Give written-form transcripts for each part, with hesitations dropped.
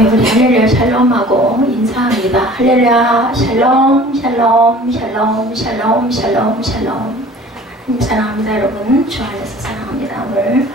우리 할렐루야 샬롬하고 인사합니다. 할렐루야 샬롬 샬롬 샬롬 샬롬 샬롬 샬롬. 하나님 사랑합니다. 여러분 주 안에서 사랑합니다. 오늘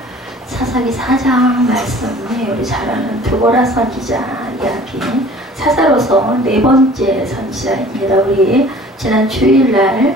사사기 4장 말씀에 우리 잘 아는 드보라 선지자 이야기, 사사로서 네 번째 선지자입니다. 우리 지난 주일날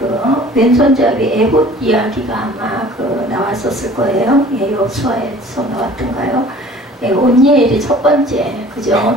그 왼손잡이 에봇 이야기가 아마 나왔었을 거예요. 여호수아에서 나왔던가요? 온니엘이 첫 번째, 그죠?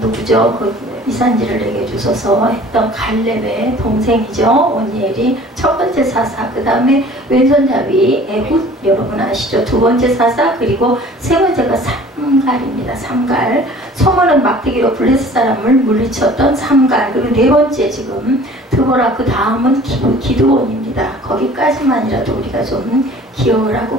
누구죠? 이산지를 내게 주소서 했던 갈렙의 동생이죠. 온니엘이 첫 번째 사사, 그 다음에 왼손잡이 에훗, 여러분 아시죠? 두 번째 사사, 그리고 세 번째가 삼갈입니다. 삼갈. 소문은 막대기로 블레셋 사람을 물리쳤던 삼갈. 그리고 네 번째 지금 드보라, 그 다음은 기드온입니다. 거기까지만이라도 우리가 좀 기억을 하고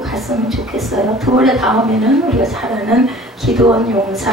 갔으면 좋겠어요. 드보라 다음에는 우리가 잘 아는 기드온 용사,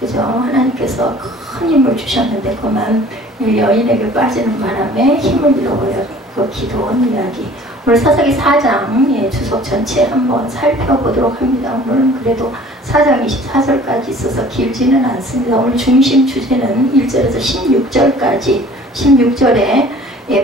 그죠? 하나님께서 큰 힘을 주셨는데 그만 여인에게 빠지는 바람에 힘을 잃어버려. 그 기드온 이야기. 오늘 사사기 4장 주석 전체 한번 살펴보도록 합니다. 오늘은 그래도 4장 24절까지 있어서 길지는 않습니다. 오늘 중심 주제는 1절에서 16절까지, 16절에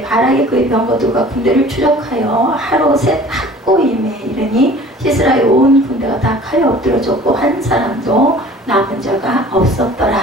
바락의 그의 병거들과 군대를 추적하여 하로셋 학고임에 이르니 시스라의 온 군대가 다 칼에 엎드려졌고 한 사람도 남은 자가 없었더라.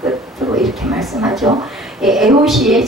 끝으로 이렇게 말씀하죠. 에봇이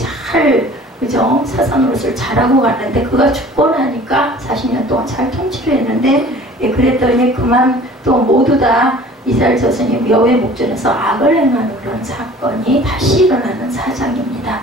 그죠? 사사 노릇을 잘하고 갔는데 그가 죽고 나니까 40년 동안 잘 통치를 했는데 그랬더니 그만 또 모두 다 이스라엘 자손이 여호와의 목전에서 악을 행하는 그런 사건이 다시 일어나는 사장입니다.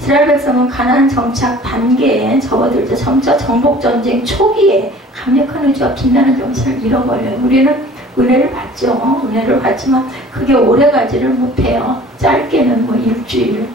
이스라엘 백성은 가나안 정착 단계에 접어들자 점차 정복전쟁 초기에 강력한 의지와 빛나는 정신을 잃어버려요. 우리는 은혜를 받죠. 은혜를 받지만 그게 오래가지를 못해요. 짧게는 일주일,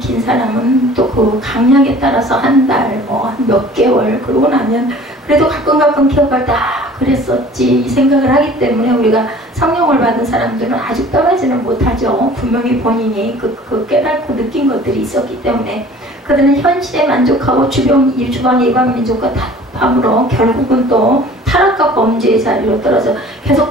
긴 사람은 또 그 강약에 따라서 한 달, 몇 개월, 그러고 나면 그래도 가끔 기억할 때 그랬었지 이 생각을 하기 때문에 우리가 성령을 받은 사람들은 아직 떠나지는 못하죠. 분명히 본인이 그 깨닫고 느낀 것들이 있었기 때문에 그들은 현실에 만족하고 주변 이방 민족과 다툼으로 결국은 또 타락과 범죄의 자리로 떨어져 계속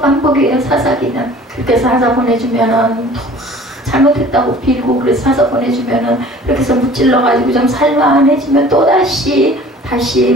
반복이에요. 사사기는 그렇게 사사 보내주면은 잘못했다고 빌고, 그래서 사서 보내주면은 이렇게 해서 무찔러가지고 좀 살만해지면 또다시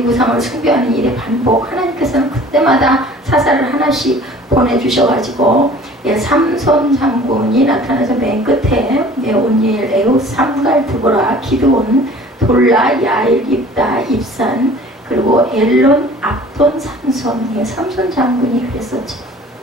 무상을 숭배하는 일의 반복. 하나님께서는 그때마다 사사를 하나씩 보내주셔가지고 삼손 장군이 나타나서 맨 끝에 온니엘, 에훗, 삼갈, 드보라, 기드온, 돌라, 야일, 입다, 입산, 그리고 엘론, 압돈, 삼손. 삼손 장군이 그랬었죠.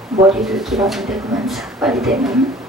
머리를 길었는데 그만 삭발이 되는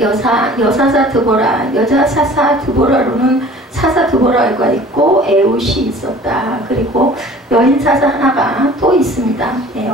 여사사 드보라, 여자 사사 드보라로는 사사 드보라가 있고 에훗이 있었다. 그리고 여인 사사 하나가 또 있습니다.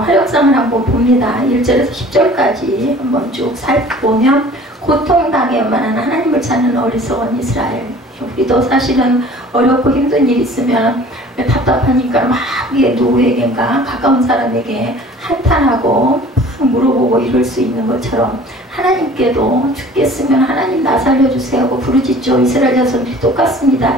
활약상을 한번 봅니다. 1절에서 10절까지 한번 쭉 살펴보면 고통당해야만 하는 하나님을 찾는 어리석은 이스라엘. 우리도 사실은 어렵고 힘든 일 있으면 답답하니까 막 누구에겐가 가까운 사람에게 한탄하고 물어보고 이럴 수 있는 것처럼 하나님께도 죽겠으면 하나님 나 살려주세요 하고 부르짖죠. 이스라엘 자손들이 똑같습니다.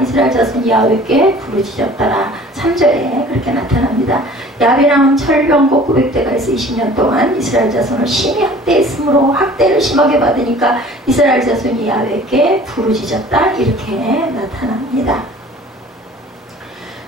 이스라엘 자손이 야훼께 부르짖었더라. 3절에 그렇게 나타납니다. 야베나온 철병고 900대가 있어 20년 동안 이스라엘 자손을 심히 학대했으므로 학대를 심하게 받으니까 이스라엘 자손이 야훼께 부르짖었다. 이렇게 나타납니다.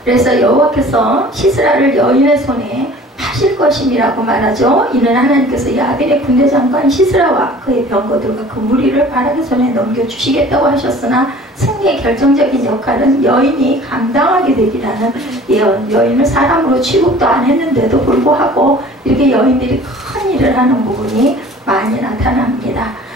그래서 여호와께서 시스라를 여인의 손에 하실 것임이라고 말하죠. 이는 하나님께서 야빈의 군대 장관 시스라와 그의 병거들과 그 무리를 바락의 손에 넘겨주시겠다고 하셨으나 승리의 결정적인 역할은 여인이 감당하게 되리라는 예언. 여인을 사람으로 취급도 안 했는데도 불구하고 이렇게 여인들이 큰 일을 하는 부분이 많이 나타납니다.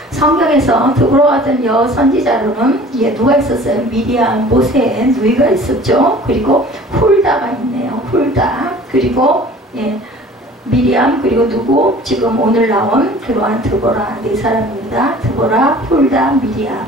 성경에서 드보라 같은 여선지자로는 누가 있었어요? 미리암, 모세의 누이가 있었죠. 그리고 훌다가 있네요. 훌다. 그리고 미리암, 그리고 누구? 지금 오늘 나온 그러한 드보라 네 사람입니다. 드보라, 훌다, 미리암.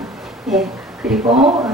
그리고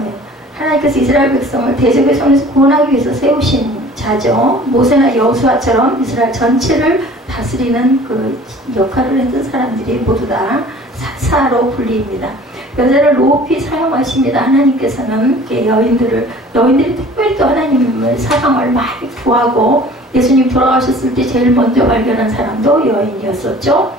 하나님께서 이스라엘 백성을 대적의 손에서 구원하기 위해서 세우신 자죠. 모세나 여호수아처럼 이스라엘 전체를 다스리는 그 역할을 했던 사람들이 모두 다 사사로 불립니다. 여자를 높이 사용하십니다. 하나님께서는 여인들이 특별히 또 하나님을 사랑을 많이 구하고 예수님 돌아가셨을 때 제일 먼저 발견한 사람도 여인이었었죠.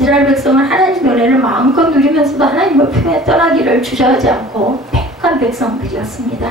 이스라엘 백성은 하나님의 은혜를 마음껏 누리면서도 하나님의 품에 떠나기를 주저하지 않고 택한 백성들이었습니다.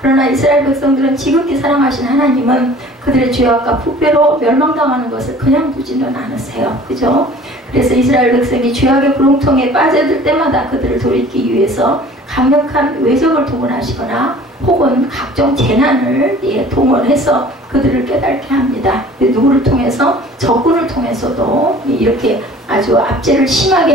그러나 이스라엘 백성들은 지극히 사랑하신 하나님은 그들의 죄악과 부패로 멸망당하는 것을 그냥 두지는 않으세요. 그죠? 그래서 이스라엘 백성이 죄악의 구렁텅이에 빠져들 때마다 그들을 돌이키기 위해서 강력한 외적을 동원하시거나 혹은 각종 재난을 동원해서 그들을 깨닫게 합니다. 누구를 통해서? 적군을 통해서도 이렇게 아주 압제를 심하게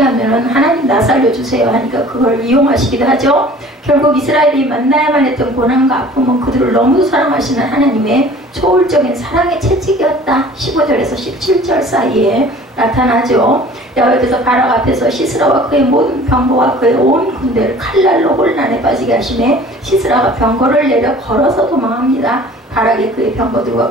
하면은 하나님 나 살려주세요 하니까 그걸 이용하시기도 하죠. 결국 이스라엘이 만나야만 했던 고난과 아픔은 그들을 너무도 사랑하시는 하나님의 초월적인 사랑의 채찍이었다. 15절에서 17절 사이에 나타나죠. 여호와께서 바락 앞에서 시스라와 그의 모든 병거와 그의 온 군대를 칼날로 혼란에 빠지게 하시매 시스라가 병거를 내려 걸어서 도망합니다. 바락이 그의 병거들과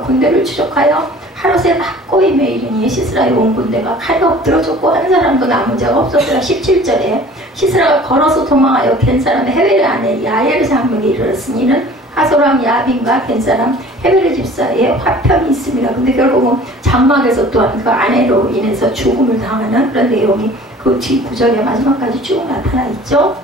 군대를 추적하여 하루새 확고히 매이르니 시스라의 온 군대가 칼에 엎드러졌고 한 사람도 남은 자가 없었더라. 17절에 시스라가 걸어서 도망하여 겐사람의 헤벨의 아내 야엘의 장막에 이르렀으니 이는 하솔왕 야빈과 겐사람 헤벨의 집사에 화편이 있습니다. 근데 결국은 장막에서 또한 그 아내로 인해서 죽음을 당하는 그런 내용이 그 뒤 구절의 마지막까지 쭉 나타나 있죠.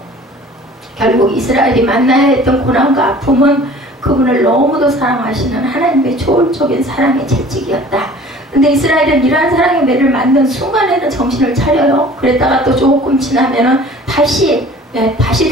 결국 이스라엘이 만나야 했던 고난과 아픔은 그분을 너무도 사랑하시는 하나님의 초월적인 사랑의 채찍이었다. 근데 이스라엘은 이러한 사랑의 매를 맞는 순간에는 정신을 차려요. 그랬다가 또 조금 지나면은 다시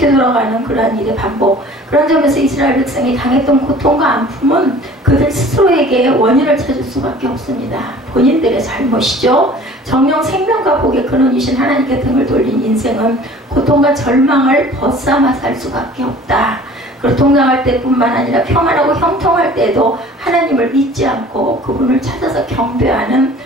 되돌아가는 그러한 일의 반복. 그런 점에서 이스라엘 백성이 당했던 고통과 아픔은 그들 스스로에게 원인을 찾을 수밖에 없습니다. 본인들의 잘못이죠. 정령 생명과 복의 근원이신 하나님께 등을 돌린 인생은 고통과 절망을 벗삼아 살 수밖에 없다. 고통당할 때뿐만 아니라 평안하고 형통할 때에도 하나님을 잊지 않고 그분을 찾아서 경배하는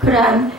그러한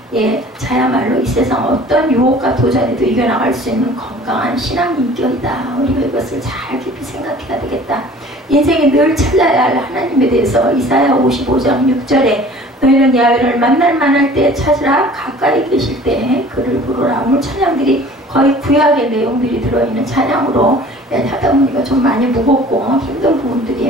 자야말로 이 세상 어떤 유혹과 도전에도 이겨나갈 수 있는 건강한 신앙 인격이다. 우리가 이것을 잘 깊이 생각해야 되겠다. 인생이 늘 찾아야 할 하나님에 대해서 이사야 55장 6절에 너희는 야훼를 만날 만할 때 찾으라 가까이 계실 때 그를 부르라. 오늘 찬양들이 거의 구약의 내용들이 들어있는 찬양으로 하다 보니까 좀 많이 무겁고 힘든 부분들이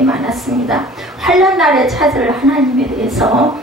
많았습니다. 환난 날에 찾을 하나님에 대해서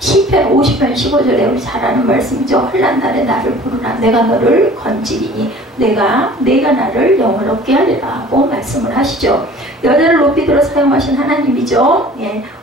시편 50편 15절에 우리 잘 아는 말씀이죠. 환난 날에 나를 부르라. 내가 너를 건지리니 내가 나를 영원롭게 하리라 하고 말씀을 하시죠. 여자를 높이 들어 사용하신 하나님이죠.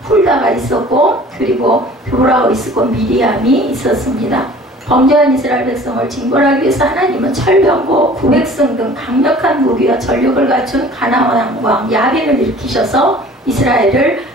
훌다가 있었고 그리고 도라가 있었고 미리암이 있었습니다. 범죄한 이스라엘 백성을 징벌하기 위해서 하나님은 철병고 구백성 등 강력한 무기와 전력을 갖춘 가나안 왕 야빈을 일으키셔서 이스라엘을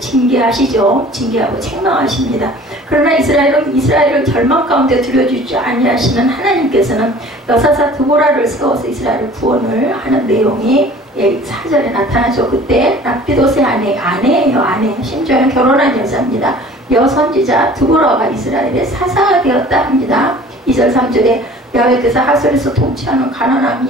징계하시죠. 징계하고 책망하십니다. 그러나 이스라엘을 절망 가운데 들여주지 아니하시는 하나님께서는 여사사 드보라를 세워서 이스라엘을 구원을 하는 내용이 4절에 나타나죠. 그때 랍비도스의 아내예요. 심지어는 결혼한 여자입니다. 여선지자 드보라가 이스라엘의 사사가 되었다 합니다. 2절 3절에 여호와께서 하솔에서 통치하는 가나안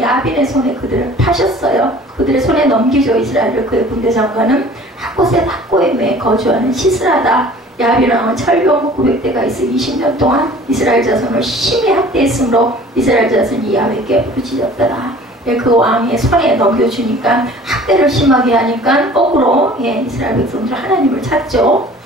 야빈의 손에 그들을 파셨어요. 그들의 손에 넘기죠. 이스라엘을. 그의 군대 장관은 하코셋 학고임에 거주하는 시스라다. 야빈 왕은 철병 900대가 있어 20년 동안 이스라엘 자손을 심히 학대했으므로 이스라엘 자손이 야훼께 부르짖었더라. 그 왕의 손에 넘겨주니까 학대를 심하게 하니까 거꾸로 이스라엘 백성들 하나님을 찾죠.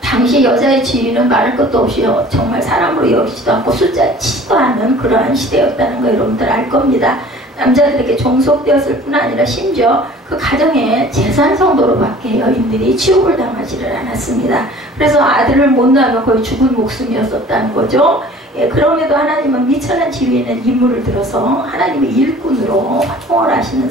당시 여자의 지위는 말할 것도 없이 정말 사람으로 여기지도 않고 숫자 치지도 않는 그러한 시대였다는 거 여러분들 알 겁니다. 남자들에게 종속되었을 뿐 아니라 심지어 그 가정의 재산 정도로밖에 여인들이 취업을 당하지를 않았습니다. 그래서 아들을 못 낳으면 거의 죽은 목숨이었었다는 거죠. 그럼에도 하나님은 미천한 지위에 있는 인물을 들어서 하나님의 일꾼으로 활동을 하시는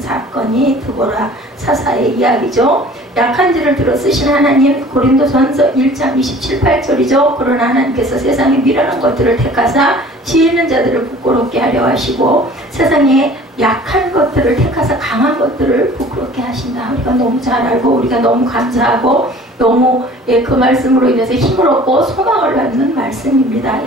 사건이 드보라 사사의 이야기죠. 약한 지를 들어 쓰신 하나님, 고린도전서 1장 27, 8절이죠. 그러나 하나님께서 세상에 미련한 것들을 택하사 지혜 있는 자들을 부끄럽게 하려 하시고 세상에 약한 것들을 택하사 강한 것들을 부끄럽게 하신다. 우리가 너무 잘 알고 우리가 너무 감사하고 너무 그 말씀으로 인해서 힘을 얻고 소망을 갖는 말씀입니다.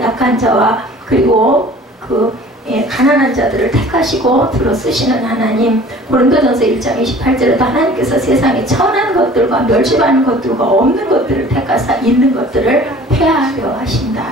약한 자와 그리고 가난한 자들을 택하시고 들어 쓰시는 하나님. 고린도전서 1장 28절에도 하나님께서 세상에 천한 것들과 멸시받는 것들과 없는 것들을 택하사 있는 것들을 폐하려 하신다.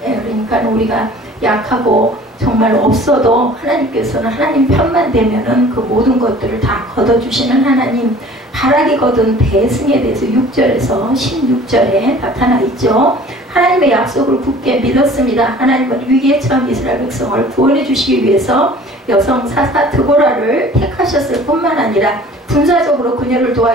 그러니까 우리가 약하고 정말 없어도 하나님께서는 하나님 편만 되면은 그 모든 것들을 다 걷어주시는 하나님. 바락이 거둔 대승에 대해서 6절에서 16절에 나타나 있죠. 하나님의 약속을 굳게 믿었습니다. 하나님은 위기에 처한 이스라엘 백성을 구원해 주시기 위해서 여성 사사 드보라를 택하셨을 뿐만 아니라 군사적으로 그녀를 도와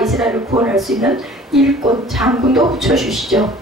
이스라엘을 구원할 수 있는 일꾼, 장군도 붙여주시죠.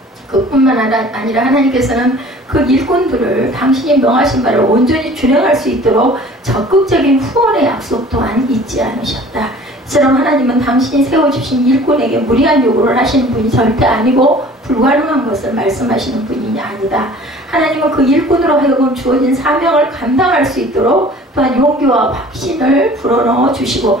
그뿐만 아니라 하나님께서는 그 일꾼들을 당신이 명하신 바를 온전히 준행할 수 있도록 적극적인 후원의 약속 또한 잊지 않으셨다. 이처럼 하나님은 당신이 세워주신 일꾼에게 무리한 요구를 하시는 분이 절대 아니고 불가능한 것을 말씀하시는 분이 아니다. 하나님은 그 일꾼으로 하여금 주어진 사명을 감당할 수 있도록 또한 용기와 확신을 불어넣어 주시고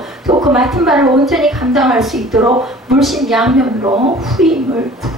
또 그 맡은 바를 온전히 감당할 수 있도록 물심양면으로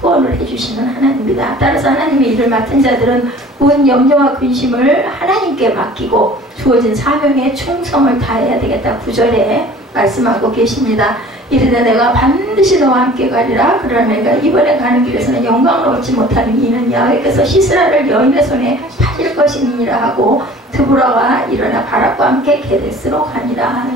후원을 해주시는 하나님입니다. 따라서 하나님의 일을 맡은 자들은 온 염려와 근심을 하나님께 맡기고 주어진 사명에 충성을 다해야 되겠다. 9절에 말씀하고 계십니다. 이르되 내가 반드시 너와 함께 가리라. 그러나 내가 이번에 가는 길에서는 영광을 얻지 못하는 이는 야훼께서 시스라를 여인의 손에 파실 것이니라 하고 드보라가 일어나 바락과 함께 게데스로 가니라.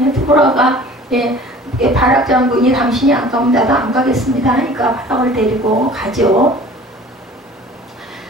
드보라가 바락 장군이 당신이 안 가면 나도 안 가겠습니다 하니까 바락을 데리고 가죠.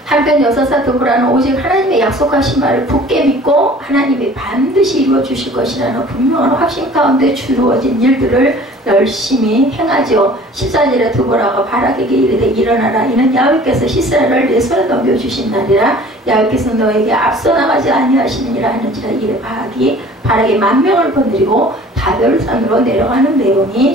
한편 여사사 드보라는 오직 하나님의 약속하신 말을 굳게 믿고 하나님이 반드시 이루어 주실 것이라는 분명한 확신 가운데 주어진 일들을 열심히 행하죠. 14절에 드보라가 바락에게 이르되 일어나라. 이는 야훼께서 시스라를 내 손에 넘겨주신 날이라. 야훼께서 너에게 앞서 나가지 아니하시느니라 하는지라. 이에 바락이 10,000명을 거느리고 다별산으로 내려가는 내용이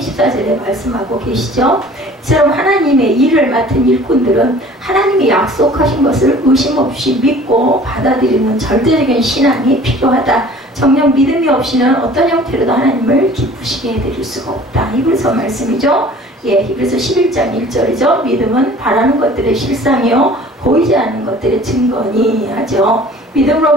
14절에 말씀하고 계시죠. 이처럼 하나님의 일을 맡은 일꾼들은 하나님이 약속하신 것을 의심 없이 믿고 받아들이는 절대적인 신앙이 필요하다. 정녕 믿음이 없이는 어떤 형태로도 하나님을 기쁘시게 해드릴 수가 없다. 히브리서 말씀이죠. 히브리서 11장 1절이죠. 믿음은 바라는 것들의 실상이요 보이지 않는 것들의 증거니 하죠. 믿음으로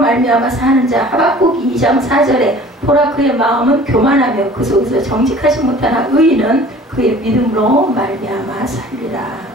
말미암아 사는 자. 하박국 2장 4절에 보라 그의 마음은 교만하며 그 속에서 정직하지 못하나 의인은 그의 믿음으로 말미암아 살리라.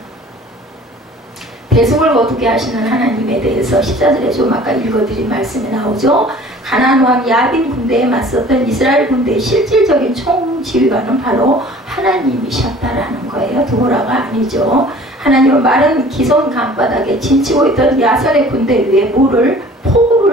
대속을 거두게 하시는 하나님에 대해서 14절에 좀 아까 읽어드린 말씀이 나오죠. 가나안 왕 야빈 군대에 맞섰던 이스라엘 군대의 실질적인 총지휘관은 바로 하나님이셨다라는 거예요. 드보라가 아니죠. 하나님은 마른 기손 강바닥에 진치고 있던 야선의 군대 위에 폭우를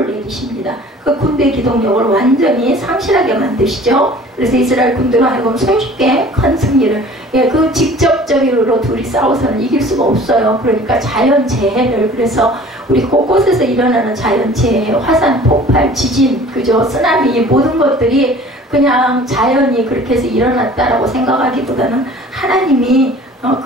내리십니다. 그 군대 기동력을 완전히 상실하게 만드시죠. 그래서 이스라엘 군대로 하여금 손쉽게 큰 승리를 그 직접적으로 둘이 싸워서는 이길 수가 없어요. 그러니까 자연재해를 그래서 우리 곳곳에서 일어나는 자연재해, 화산, 폭발, 지진, 그죠? 쓰나미 모든 것들이 그냥 자연이 그렇게 해서 일어났다라고 생각하기보다는 하나님이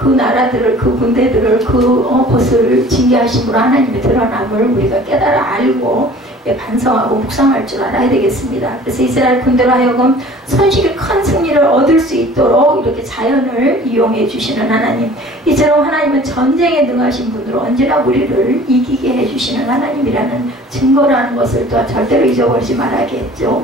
그 나라들을 그 군대들을 그것을 징계하심으로 하나님의 드러남을 우리가 깨달아 알고 반성하고 묵상할 줄 알아야 되겠습니다. 그래서 이스라엘 군대로 하여금 손쉽게 큰 승리를 얻을 수 있도록 이렇게 자연을 이용해 주시는 하나님. 이처럼 하나님은 전쟁에 능하신 분으로 언제나 우리를 이기게 해주시는 하나님이라는 증거라는 것을 또 절대로 잊어버리지 말아야겠죠.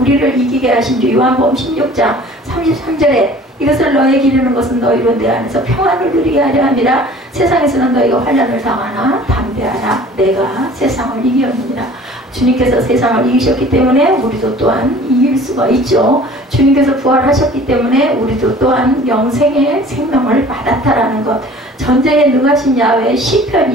우리를 이기게 하신 주 요한복음 16장 33절에 이것을 너에게 이르는 것은 너희로 내 안에서 평안을 누리게 하려 함이라. 세상에서는 너희가 환난을 당하나 담대하라. 내가 세상을 이기었느니라. 주님께서 세상을 이기셨기 때문에 우리도 또한 이길 수가 있죠. 주님께서 부활하셨기 때문에 우리도 또한 영생의 생명을 받았다라는 것. 전쟁에 능하신 야훼 시편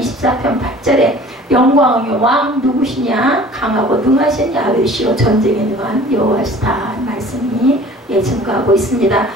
24편 8절에 영광의 왕 누구시냐? 강하고 능하신 야훼시요 전쟁에 능한 여호와시다. 말씀이 증거하고 있습니다.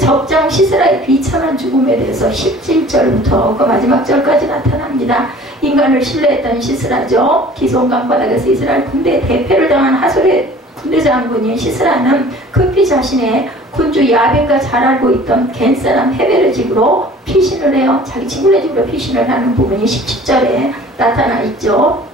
적장 시스라의 비참한 죽음에 대해서 17절부터 그 마지막 절까지 나타납니다. 인간을 신뢰했던 시스라죠. 기손 강바닥에서 이스라엘 군대에 대패를 당한 하솔의 군대 장군인 시스라는 급히 자신의 군주 야빈과 잘 알고 있던 겐 사람 헤벨의 집으로 피신을 해요. 자기 친구네 집으로 피신을 하는 부분이 17절에 나타나 있죠.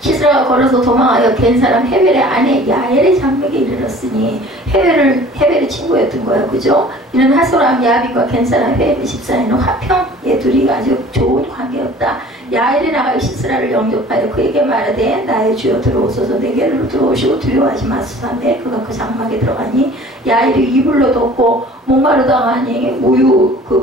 시스라가 걸어서 도망하여 겐 사람 헤벨의 아내 야엘의 장맥에 이르렀으니 헤벨의 친구였던 거예요. 그죠? 이는 하솔람 야빈과 겐 사람 헤벨의 집사에는 화평의 둘이 아주 좋은 관계였다. 야엘이 나가 시스라를 영접하여 그에게 말하되 나의 주여 들어오소서 내게로 들어오시고 두려워하지 마소서하며 그가 그 장막에 들어가니 야엘이 이불로 덮고 목마르 당하니 우유 그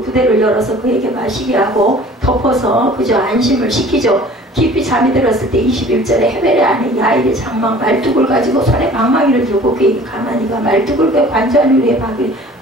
부대를 열어서 그에게 마시게 하고 덮어서 그저 안심을 시키죠. 깊이 잠이 들었을 때 21절에 헤벨의 아내 야엘이 장막 말뚝을 가지고 손에 방망이를 들고 그에게 가만히가 말뚝을 그 관자놀이에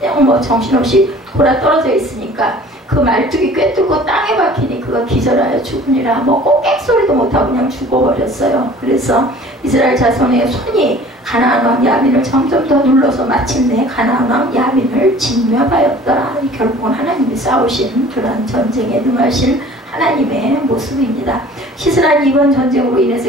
그냥 뭐 정신없이 돌아 떨어져 있으니까 그 말뚝이 꿰뚫고 땅에 박히니 그가 기절하여 죽으니라. 뭐 꼬객 소리도 못하고 그냥 죽어버렸어요. 그래서 이스라엘 자손의 손이 가나안 왕 야빈을 점점 더 눌러서 마침내 가나안 왕 야빈을 진멸하였더라. 결국은 하나님이 싸우신 그런 전쟁에 능하신 하나님의 모습입니다. 시스라는 이번 전쟁으로 인해서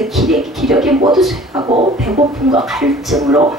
기력이 모두 쇠하고 배고픔과 갈증으로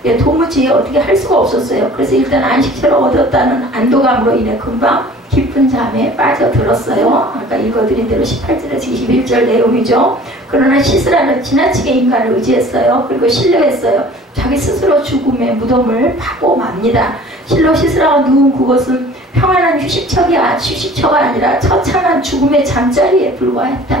도무지 어떻게 할 수가 없었어요. 그래서 일단 안식처를 얻었다는 안도감으로 인해 금방 깊은 잠에 빠져들었어요. 아까 읽어드린 대로 18절에서 21절 내용이죠. 그러나 시스라는 지나치게 인간을 의지했어요. 그리고 신뢰했어요. 자기 스스로 죽음의 무덤을 파고 맙니다. 실로 시스라가 누운 그곳은 평안한 휴식처가 아니라 처참한 죽음의 잠자리에 불과했다.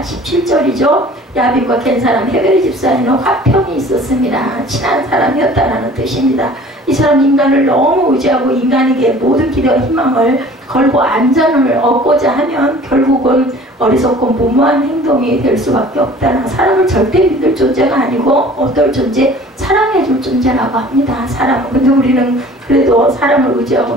17절이죠. 야빈과 겐 사람 헤베르 집 사이에는 화평이 있었습니다. 친한 사람이었다라는 뜻입니다. 이 사람 인간을 너무 의지하고 인간에게 모든 기대와 희망을 걸고 안전을 얻고자 하면 결국은 어리석고 무모한 행동이 될 수밖에 없다는, 사람을 절대 믿을 존재가 아니고 어떨 존재? 사랑해줄 존재라고 합니다. 사람은. 근데 우리는 그래도 사람을 의지하고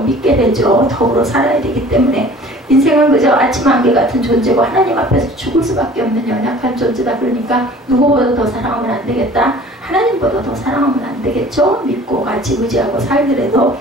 믿게 되죠. 더불어 살아야 되기 때문에. 인생은 그저 아침 안개 같은 존재고 하나님 앞에서 죽을 수밖에 없는 연약한 존재다. 그러니까 누구보다 더 사랑하면 안 되겠다. 하나님보다 더 사랑하면 안 되겠죠. 믿고 같이 의지하고 살더라도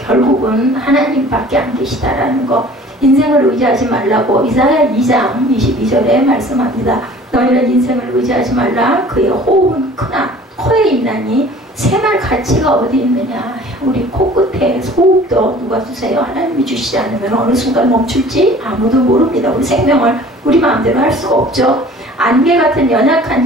결국은 하나님밖에 안 계시다라는 거. 인생을 의지하지 말라고 이사야 2장 22절에 말씀합니다. 너희는 인생을 의지하지 말라. 그의 호흡은 크나 코에 있나니 새말 가치가 어디 있느냐. 우리 코끝에 호흡도 누가 주세요? 하나님이 주시지 않으면 어느 순간 멈출지 아무도 모릅니다. 우리 생명을 우리 마음대로 할 수가 없죠. 안개 같은 연약한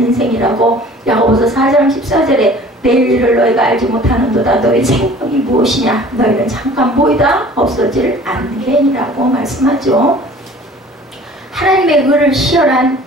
인생이라고 야고보서 4장 14절에 내일 일을 너희가 알지 못하는도다. 너희 생명이 무엇이냐. 너희는 잠깐 보이다 없어질 안개니라고 말씀하죠. 하나님의 의를 시연한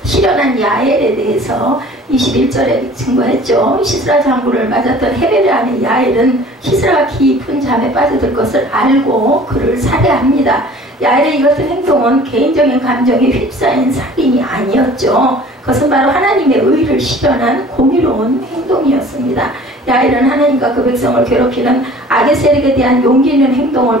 실현한 야엘에 대해서 21절에 증거했죠. 시스라 장군을 맞았던 헤베르 아내 야엘은 시스라가 깊은 잠에 빠져들 것을 알고 그를 살해합니다. 야엘의 이것은 행동은 개인적인 감정에 휩싸인 살인이 아니었죠. 그것은 바로 하나님의 의를 실현한 공의로운 행동이었습니다. 야엘은 하나님과 그 백성을 괴롭히는 악의 세력에 대한 용기 있는 행동을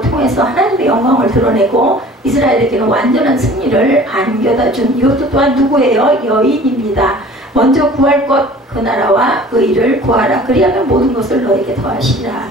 통해서 하나님의 영광을 드러내고 이스라엘에게는 완전한 승리를 안겨다 준, 이것도 또한 누구예요? 여인입니다. 먼저 구할 것 그 나라와 의를 구하라. 그리하면 모든 것을 너에게 더하시리라.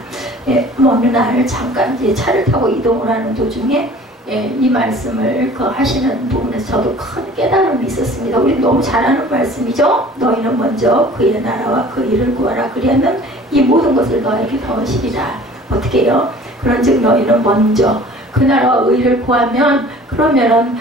어느 날 잠깐 이제 차를 타고 이동을 하는 도중에 이 말씀을 하시는 부분에서 저도 큰 깨달음이 있었습니다. 우리 너무 잘 아는 말씀이죠. 너희는 먼저 그의 나라와 그 일을 구하라. 그리하면 이 모든 것을 너에게 더하시리라. 어떻게 해요? 그런즉 너희는 먼저 그 나라와 의를 구하면, 그러면은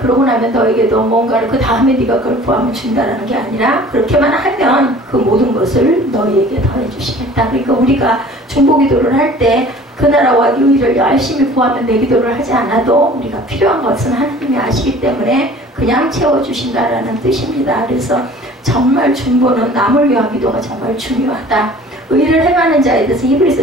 그러고 나면 너에게도 뭔가를 그 다음에 네가 그걸 구하면 준다라는 게 아니라 그렇게만 하면 그 모든 것을 너희에게 더해 주시겠다. 그러니까 우리가 중보기도를 할 때 그 나라와 의를 열심히 구하면 내 기도를 하지 않아도 우리가 필요한 것은 하나님이 아시기 때문에 그냥 채워주신다라는 뜻입니다. 그래서 정말 중보는 남을 위한 기도가 정말 중요하다. 의를 행하는 자에 대해서 히브리서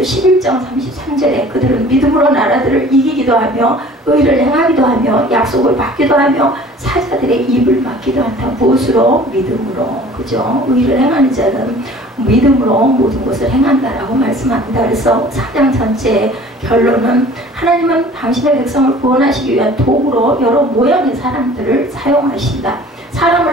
11장 33절에 그들은 믿음으로 나라들을 이기기도 하며 의를 행하기도 하며 약속을 받기도 하며 사자들의 입을 막기도 한다. 무엇으로? 믿음으로. 그죠? 의를 행하는 자는 믿음으로 모든 것을 행한다라고 말씀합니다. 그래서 4장 전체의 결론은 하나님은 당신의 백성을 구원하시기 위한 도구로 여러 모양의 사람들을 사용하신다. 사람을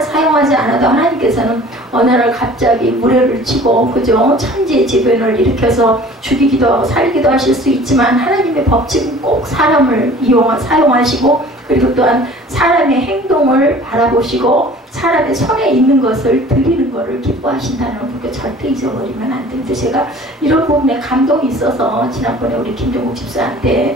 사용하지 않아도 하나님께서는 어느 날 갑자기 무례를 치고 그죠? 천지의 재변을 일으켜서 죽이기도 하고 살리기도 하실 수 있지만 하나님의 법칙은 꼭 사람을 사용하시고 그리고 또한 사람의 행동을 바라보시고 사람의 손에 있는 것을 드리는 것을 기뻐하신다는 걸 절대 잊어버리면 안 됩니다. 제가 이런 부분에 감동이 있어서 지난번에 우리 김종국 집사한테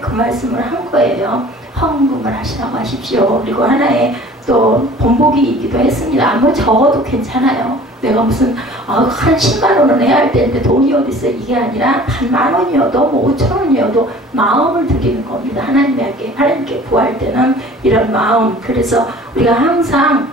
그 말씀을 한 거예요. 헌금을 하시라고 하십시오. 그리고 하나의 또 본보기이기도 했습니다. 아무 적어도 괜찮아요. 내가 무슨 한 10만 원은 해야 할 텐데 돈이 어디 있어. 이게 아니라 한 10,000원이어도 뭐 5,000원이어도 마음을 드리는 겁니다. 하나님께 구할 때는 이런 마음. 그래서 우리가 항상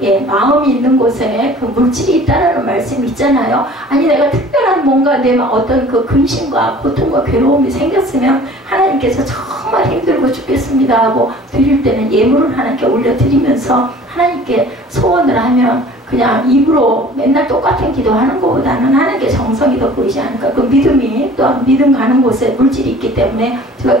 마음이 있는 곳에 그 물질이 있다라는 말씀이 있잖아요. 아니 내가 특별한 뭔가 내 어떤 그 근심과 고통과 괴로움이 생겼으면 하나님께서 정말 힘들고 죽겠습니다 하고 드릴 때는 예물을 하나님께 올려드리면서 하나님께 소원을 하면 그냥 입으로 맨날 똑같은 기도하는 것보다는 하는 게 정성이 더 보이지 않을까. 그 믿음이 또한 믿음 가는 곳에 물질이 있기 때문에 제가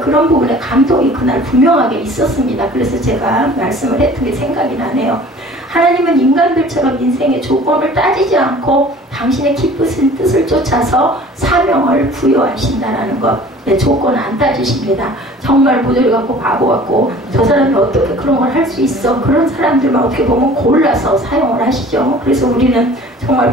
그런 부분에 감동이 그날 분명하게 있었습니다. 그래서 제가 말씀을 했던 게 생각이 나네요. 하나님은 인간들처럼 인생의 조건을 따지지 않고 당신의 기쁘신 뜻을 쫓아서 사명을 부여하신다라는 것. 네, 조건 안 따지십니다. 정말 모조리 같고 바보 같고 저 사람이 어떻게 그런 걸 할 수 있어. 그런 사람들만 어떻게 보면 골라서 사용을 하시죠. 그래서 우리는 정말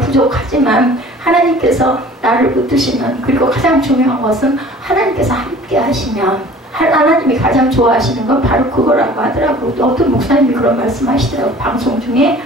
부족하지만 하나님께서 나를 붙드시면, 그리고 가장 중요한 것은 하나님께서 함께 하시면, 하나님이 가장 좋아하시는 건 바로 그거라고 하더라고요. 또 어떤 목사님이 그런 말씀 하시더라고요. 방송 중에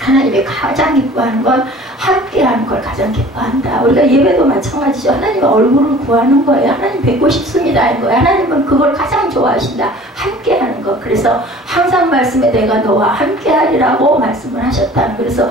하나님이 가장 기뻐하는 건 함께하는 걸 가장 기뻐한다. 우리가 예배도 마찬가지죠. 하나님의 얼굴을 구하는 거예요. 하나님 뵙고 싶습니다 하는 거예요. 하나님은 그걸 가장 좋아하신다. 함께하는 것. 그래서 항상 말씀에 내가 너와 함께하리라고 말씀을 하셨다. 그래서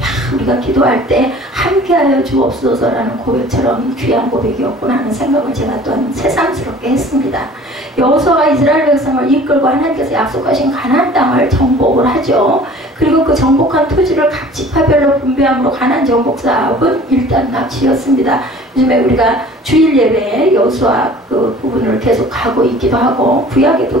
우리가 기도할 때 함께하여 주옵소서라는 고백처럼 귀한 고백이었구나 하는 생각을 제가 또한 새삼스럽게 했습니다. 여호수아가 이스라엘 백성을 이끌고 하나님께서 약속하신 가나안 땅을 정복을 하죠. 그리고 그 정복한 토지를 각 지파별로 분배함으로 가나안 정복 사업은 일단 납치였습니다. 요즘에 우리가 주일 예배에 여호수아 그 부분을 계속 하고 있기도 하고 구약에도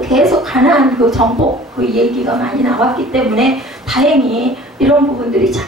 계속 가나안 그 정복 그 얘기가 많이 나왔기 때문에 다행히 이런 부분들이 참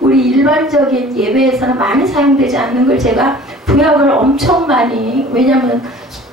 우리 일반적인 예배에서는 많이 사용되지 않는 걸 제가 구약을 엄청 많이, 왜냐하면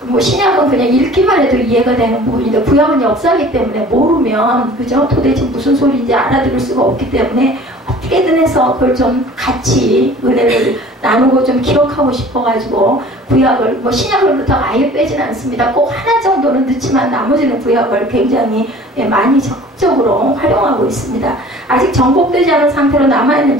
뭐 신약은 그냥 읽기만 해도 이해가 되는 부분인데 구약은 역사이기 때문에 모르면 그죠? 도대체 무슨 소리인지 알아들을 수가 없기 때문에 어떻게든 해서 그걸 좀 같이 은혜를 나누고 좀 기억하고 싶어가지고 구약을 뭐 신약을 그렇다고 아예 빼진 않습니다. 꼭 하나 정도는 넣지만 나머지는 구약을 굉장히 많이 적극적으로 활용하고 있습니다. 아직 정복되지 않은 상태로 남아있는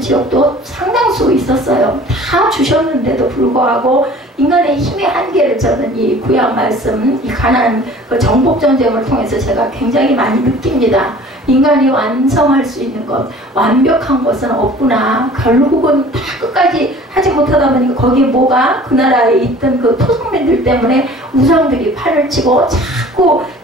지역도 상당수 있었어요. 다 주셨는데도 불구하고 인간의 힘의 한계를 저는 이 구약 말씀, 이 가나안 그 정복 전쟁을 통해서 제가 굉장히 많이 느낍니다. 인간이 완성할 수 있는 것, 완벽한 것은 없구나. 결국은 다 끝까지 하지 못하다 보니까 거기에 뭐가 그 나라에 있던 그 토속민들 때문에 우상들이 팔을 치고 자꾸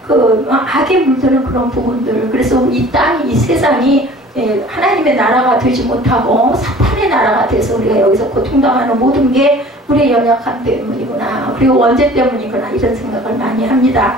그 악에 물드는 그런 부분들. 그래서 이 땅이, 이 세상이 하나님의 나라가 되지 못하고 사탄의 나라가 돼서 우리가 여기서 고통당하는 모든 게 우리의 연약함 때문이구나. 그리고 원죄 때문이구나. 이런 생각을 많이 합니다.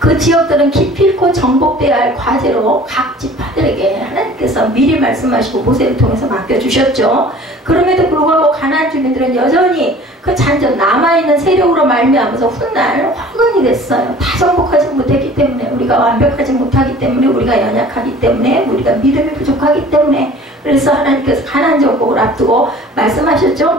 그 지역들은 기필코 정복돼야 할 과제로 각 지파들에게 하나님께서 미리 말씀하시고 모세를 통해서 맡겨주셨죠. 그럼에도 불구하고 가나안 주민들은 여전히 그 잔존 남아있는 세력으로 말미암아서 훗날 화근이 됐어요. 다 정복하지 못했기 때문에, 우리가 완벽하지 못하기 때문에, 우리가 연약하기 때문에, 우리가 믿음이 부족하기 때문에. 그래서 하나님께서 가나안 정복을 앞두고 말씀하셨죠.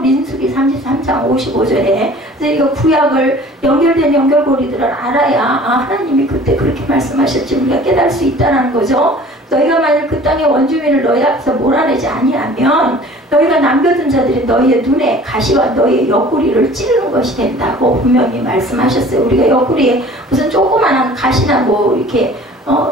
민수기 33장 55절에. 그래서 이거 구약을 연결된 연결고리들을 알아야 하나님이 그때 그렇게 말씀하셨지 우리가 깨달을 수 있다는 거죠. 너희가 만약 그 땅의 원주민을 너희 앞에서 몰아내지 아니하면 너희가 남겨둔 자들이 너희의 눈에 가시와 너희의 옆구리를 찌르는 것이 된다고 분명히 말씀하셨어요. 우리가 옆구리에 무슨 조그마한 가시나 뭐 이렇게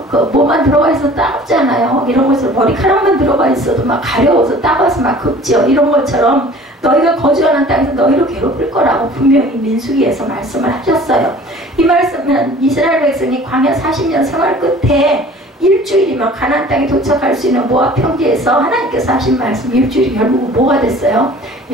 그 뭐만 들어가 있어도 따갑잖아요. 이런 것을 머리카락만 들어가 있어도 막 가려워서 따가워서 막 긁죠. 이런 것처럼 너희가 거주하는 땅에서 너희를 괴롭힐 거라고 분명히 민수기에서 말씀을 하셨어요. 이 말씀은 이스라엘 백성이 광야 40년 생활 끝에 일주일이면 가나안 땅에 도착할 수 있는 모압 평지에서 하나님께서 하신 말씀, 일주일이 결국은 뭐가 됐어요?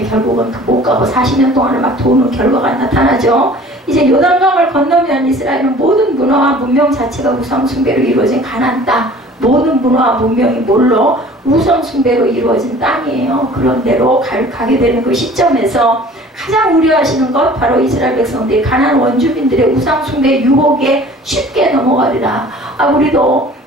결국은 못 가고 40년 동안은 막 도는 결과가 나타나죠. 이제 요단강을 건너면 이스라엘은 모든 문화와 문명 자체가 우상 숭배로 이루어진 가나안 땅, 모든 문화와 문명이 뭘로? 우상 숭배로 이루어진 땅이에요. 그런 데로 가게 되는 그 시점에서 가장 우려하시는 것 바로 이스라엘 백성들이 가나안 원주민들의 우상 숭배 유혹에 쉽게 넘어가리라. 우리도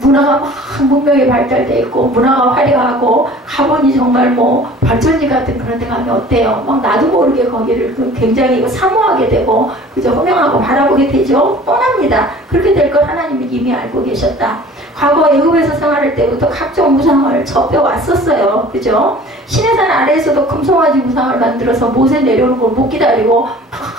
문화가 막 문명이 발달돼 있고 문화가 화려하고 가보니 정말 뭐 발전지 같은 그런 데 가면 어때요? 막 나도 모르게 거기를 굉장히 사모하게 되고 그저 호명하고 바라보게 되죠. 뻔합니다. 그렇게 될 걸 하나님이 이미 알고 계셨다. 과거 애굽에서 생활할 때부터 각종 우상을 접해왔었어요. 그죠? 시내산 아래에서도 금송아지 우상을 만들어서 모세 내려오는 걸 못 기다리고 막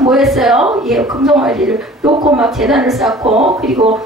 뭐 했어요? 금송아지를 놓고 막 제단을 쌓고 그리고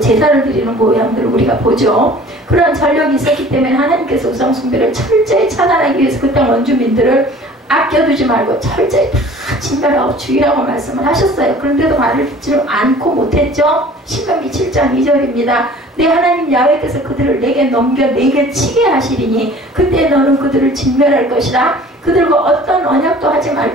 제사를 드리는 모양들을 우리가 보죠. 그런 전력이 있었기 때문에 하나님께서 우상 숭배를 철저히 차단하기 위해서 그 땅 원주민들을 아껴두지 말고 철저히 다 진멸하고 죽이라고 말씀을 하셨어요. 그런데도 말을 듣지 않고 못했죠. 신명기 7장 2절입니다. 내 하나님 야훼께서 그들을 내게 넘겨 내게 치게 하시리니 그때 너는 그들을 진멸할 것이라. 그들과 어떤 언약도 하지 말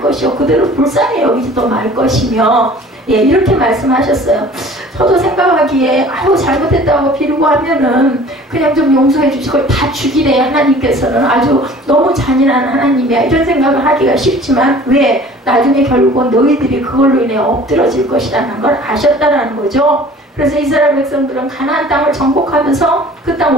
것이요 그들을 불쌍히 여기지도 말 것이며. 예, 이렇게 말씀하셨어요. 저도 생각하기에 아유 잘못했다고 비르고 하면은 그냥 좀 용서해 주시고 다 죽이래. 하나님께서는 아주 너무 잔인한 하나님이야, 이런 생각을 하기가 쉽지만 왜 나중에 결국은 너희들이 그걸로 인해 엎드러질 것이라는 걸 아셨다라는 거죠. 그래서 이스라엘 백성들은 가나안 땅을 정복하면서 그 땅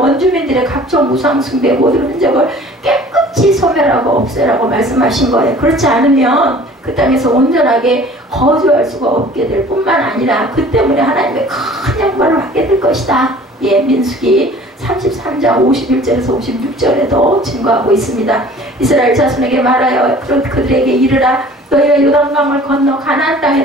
원주민들의 각종 우상 숭배 모든 흔적을 깨끗이 소멸하고 없애라고 말씀하신 거예요. 그렇지 않으면 그 땅에서 온전하게 거주할 수가 없게 될 뿐만 아니라 그 때문에 하나님의 큰 영광을 받게 될 것이다. 예, 민수기 33장 51절에서 56절에도 증거하고 있습니다. 이스라엘 자손에게 말하여 그들에게 이르라. 너희가 요단강을 건너 가나안 땅에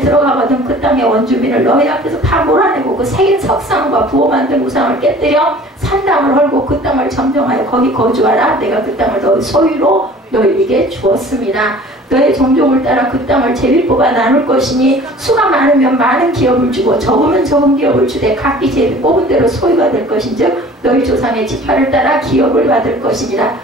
들어가거든 그 땅의 원주민을 너희 앞에서 다 몰아내고 그 새긴 석상과 부어 만든 우상을 깨뜨려 산 땅을 헐고 그 땅을 점령하여 거기 거주하라. 내가 그 땅을 너희 소유로 너희에게 주었습니다. 너의 종족을 따라 그 땅을 제비 뽑아 나눌 것이니 수가 많으면 많은 기업을 주고 적으면 적은 기업을 주되 각기 제비 뽑은 대로 소유가 될 것인즉 너희 조상의 지파를 따라 기업을 받을 것이니라.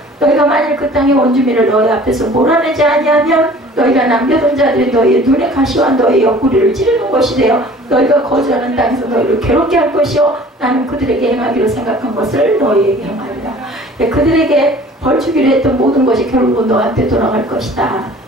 너희가 만일 그 땅의 원주민을 너희 앞에서 몰아내지 아니하면 너희가 남겨둔 자들이 너희의 눈에 가시와 너희의 옆구리를 찌르는 것이 되어 너희가 거주하는 땅에서 너희를 괴롭게 할 것이요 나는 그들에게 행하기로 생각한 것을 너희에게 행하리라. 네, 그들에게 벌주기로 했던 모든 것이 결국은 너한테 돌아갈 것이다.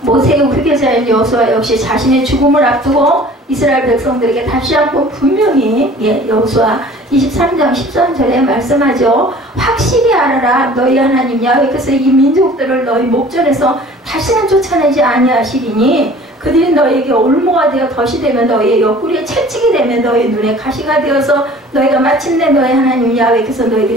모세의 후계자인 여호수아 역시 자신의 죽음을 앞두고 이스라엘 백성들에게 다시 한번 분명히 여호수아 23장 13절에 말씀하죠. 확실히 알아라. 너희 하나님 야훼께서 이 민족들을 너희 목전에서 다시는 쫓아내지 아니하시리니 그들이 너희에게 올무가 되어 덫이 되면 너희의 옆구리에 채찍이 되면 너희 눈에 가시가 되어서 너희가 마침내 너희 하나님 야훼께서 너희에게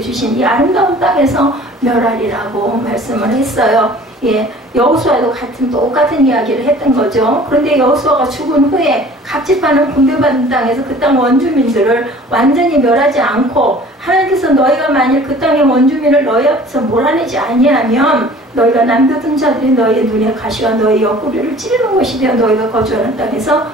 주신 이 아름다운 땅에서 멸하리라고 말씀을 했어요. 예, 여호수아도 똑같은 이야기를 했던 거죠. 그런데 여호수아가 죽은 후에 각 지파는 분배받은 땅에서 그 땅 원주민들을 완전히 멸하지 않고 하나님께서 너희가 만일 그 땅의 원주민을 너희 앞에서 몰아내지 아니하면 너희가 남겨둔 자들이 너희의 눈에 가시와 너희 옆구리를 찌르는 것이 되어 너희가 거주하는 땅에서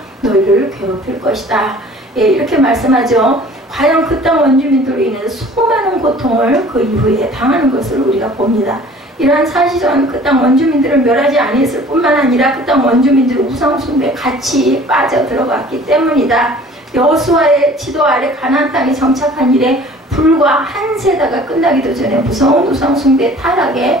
너희를 괴롭힐 것이다. 예, 이렇게 말씀하죠. 과연 그 땅 원주민들로 인해서 수많은 고통을 그 이후에 당하는 것을 우리가 봅니다. 이러한 사실은 그 땅 원주민들을 멸하지 아니했을 뿐만 아니라 그 땅 원주민들의 우상숭배에 같이 빠져들어갔기 때문이다. 여호수아의 지도 아래 가나안 땅에 정착한 이래 불과 한 세대가 끝나기도 전에 무서운 우상숭배 타락에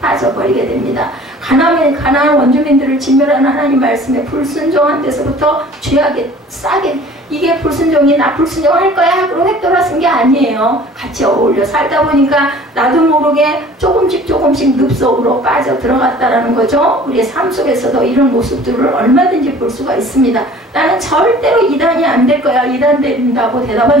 빠져버리게 됩니다. 가나안 원주민들을 진멸하는 하나님 말씀에 불순종한 데서부터 죄악에 싸게 이게 불순종이 나 불순종할 거야 그러고 획 돌아선 게 아니에요. 같이 어울려 살다 보니까 나도 모르게 조금씩 늪속으로 빠져 들어갔다라는 거죠. 우리의 삶 속에서도 이런 모습들을 얼마든지 볼 수가 있습니다. 나는 절대로 이단이 안 될 거야. 이단 된다고 대답한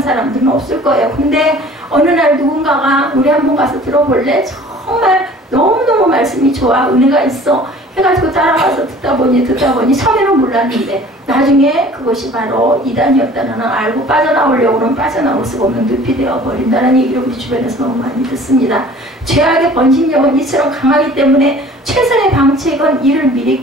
사람들은 없을 거예요. 근데 어느 날 누군가가 우리 한번 가서 들어볼래? 정말 너무너무 말씀이 좋아. 은혜가 있어. 해가지고 따라가서 듣다 보니 처음에는 몰랐는데 나중에 그것이 바로 이단이었다는 걸 알고 빠져나오려고는 빠져나올 수가 없는 늪이 되어버린다는 얘기를 우리 주변에서 너무 많이 듣습니다. 죄악의 번식력은 이처럼 강하기 때문에 최선의 방책은 이를 미리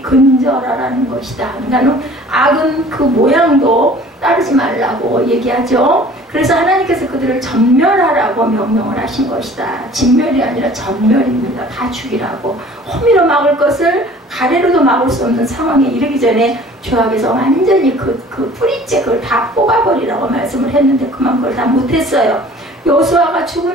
근절하라는 것이다. 나는 악은 그 모양도 따르지 말라고 얘기하죠. 그래서 하나님께서 그들을 전멸하라고 명령을 하신 것이다. 진멸이 아니라 전멸입니다. 다 죽이라고. 호미로 막을 것을 가래로도 막을 수 없는 상황에 이르기 전에 죄악에서 완전히 그 뿌리째 그걸 다 뽑아버리라고 말씀을 했는데 그만 그걸 다 못했어요. 여호수아가 죽은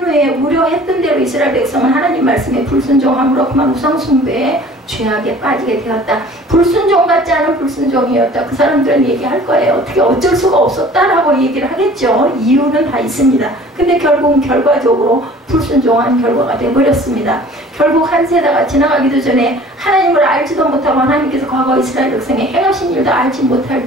후에 우려했던 대로 이스라엘 백성은 하나님 말씀에 불순종함으로 그만 우상숭배에 죄악에 빠지게 되었다. 불순종 같지 않은 불순종이었다. 그 사람들은 얘기할 거예요. 어떻게 어쩔 수가 없었다라고 얘기를 하겠죠. 이유는 다 있습니다. 근데 결국은 결과적으로 불순종한 결과가 되어버렸습니다. 결국 한 세대가 지나가기도 전에 하나님을 알지도 못하고 하나님께서 과거 이스라엘 백성에 행하신 일도 알지 못할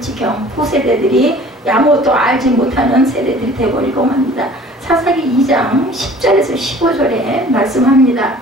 지경 후세대들이 아무것도 알지 못하는 세대들이 되어버리고 맙니다. 사사기 2장 10절에서 15절에 말씀합니다.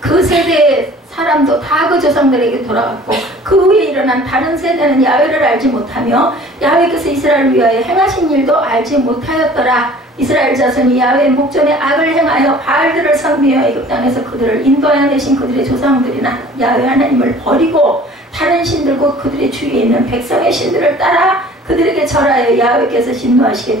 그 세대의 사람도 다 그 조상들에게 돌아갔고 그 후에 일어난 다른 세대는 야훼를 알지 못하며 야훼께서 이스라엘을 위하여 행하신 일도 알지 못하였더라. 이스라엘 자손이 야훼의 목전에 악을 행하여 바알들을 섬기며 애굽 땅에서 그들을 인도하여 내신 그들의 조상들이나 야훼 하나님을 버리고 다른 신들과 그들의 주위에 있는 백성의 신들을 따라 그들에게 절하여 야훼께서 진노하시게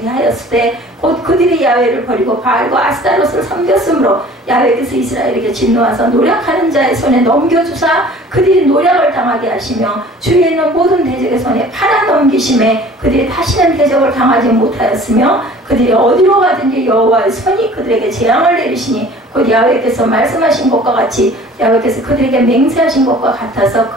대하였을 때 곧 그들이 야훼를 버리고 바알과 아스타롯을 섬겼으므로 야훼께서 이스라엘에게 진노하사 노력하는 자의 손에 넘겨주사 그들이 노력을 당하게 하시며 주위에 있는 모든 대적의 손에 팔아넘기심에 그들이 다시는 대적을 당하지 못하였으며 그들이 어디로 가든지 여호와의 손이 그들에게 재앙을 내리시니 곧 야훼께서 말씀하신 것과 같이 야훼께서 그들에게 맹세하신 것과 같아서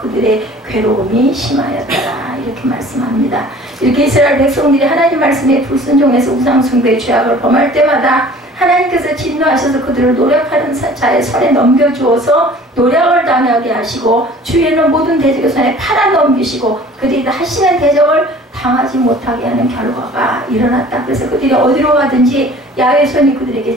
그들의 괴로움이 심하였더라. 이렇게 말씀합니다. 이렇게 이스라엘 백성들이 하나님 말씀에 불순종해서 우상숭배의 죄악을 범할 때마다 하나님께서 진노하셔서 그들을 노력하는 자의 손에 넘겨주어서 노력을 당하게 하시고 주위에는 모든 대적의 손에 팔아넘기시고 그들이 다시는 대적을 당하지 못하게 하는 결과가 일어났다. 그래서 그들이 어디로 가든지 야훼의 손이 그들에게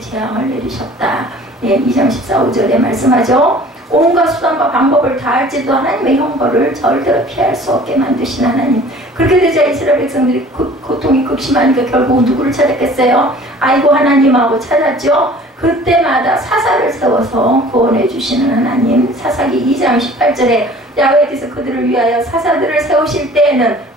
재앙을 내리셨다. 예, 2장 14~15절에 말씀하죠. 온갖 수단과 방법을 다할지도 하나님의 형벌을 절대로 피할 수 없게 만드신 하나님. 그렇게 되자 이스라엘 백성들이 고통이 극심하니까 결국은 누구를 찾았겠어요? 아이고 하나님하고 찾았죠. 그때마다 사사를 세워서 구원해 주시는 하나님. 사사기 2장 18절에 야훼께서 그들을 위하여 사사들을 세우실 때에는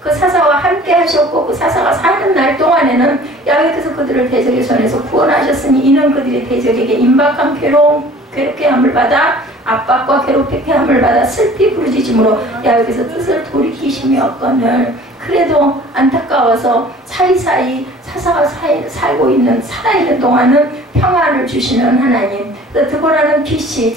그 사사와 함께 하셨고 그 사사가 사는 날 동안에는 야훼께서 그들을 대적의 손에서 구원하셨으니 이는 그들이 대적에게 임박한 괴롭게 함을 받아 압박과 괴롭게 함을 받아 슬피 부르짖음으로 야훼께서 뜻을 돌이키시며거늘. 그래도 안타까워서 사이사이 사사가 살고 있는 살아있는 동안은 평안을 주시는 하나님. 드보라는 BC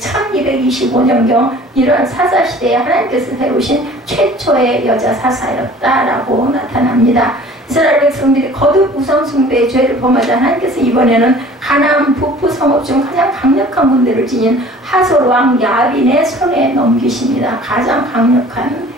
1225년경 이러한 사사 시대에 하나님께서 세우신 최초의 여자 사사였다라고 나타납니다. 이스라엘 백성들이 거듭 우상숭배의 죄를 범하자 하나님께서 이번에는 가나안 북부 성읍 중 가장 강력한 군대를 지닌 하솔 왕 야빈의 손에 넘기십니다. 가장 강력한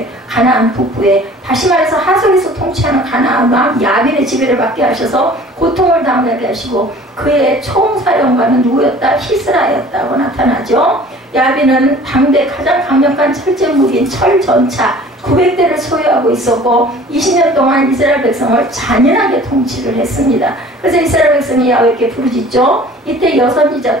가나안 북부에 다시 말해서 하솔에서 통치하는 가나안 왕 야빈의 지배를 받게 하셔서 고통을 당하게 하시고 그의 총사령관은 누구였다? 히스라였다고 나타나죠. 야빈은 당대 가장 강력한 철제 무기인 철전차 900대를 소유하고 있었고 20년 동안 이스라엘 백성을 잔인하게 통치를 했습니다. 그래서 이스라엘 백성이 야훼께 부르짖죠. 이때 여선지자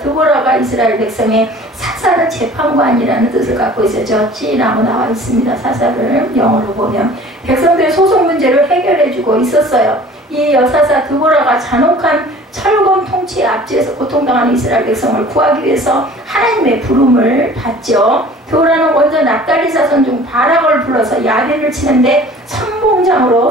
드보라가 이스라엘 백성의 사사는 재판관이라는 뜻을 갖고 있어요. 저지라고 나와 있습니다. 사사를 영어로 보면 백성들의 소송 문제를 해결해주고 있었어요. 이 여사사 드보라가 잔혹한 철검 통치의 압제에서 고통당하는 이스라엘 백성을 구하기 위해서 하나님의 부름을 받죠. 드보라는 먼저 납달리 자손 중 바락을 불러서 야빈을 치는데 선봉장으로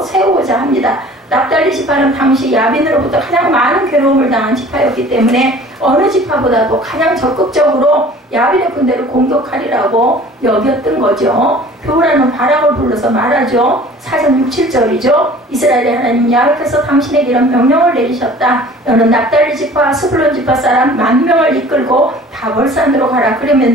세우고자 합니다. 납달리 지파는 당시 야빈으로부터 가장 많은 괴로움을 당한 지파였기 때문에 어느 지파보다도 가장 적극적으로 야빈의 군대를 공격하리라고 여겼던 거죠. 드보라는 바락을 불러서 말하죠. 4장 6~7절이죠. 이스라엘의 하나님 야훼께서 당신에게 이런 명령을 내리셨다. 너는 납달리 지파 스불론 지파 사람 10,000명을 이끌고 다볼산으로 가라. 그러면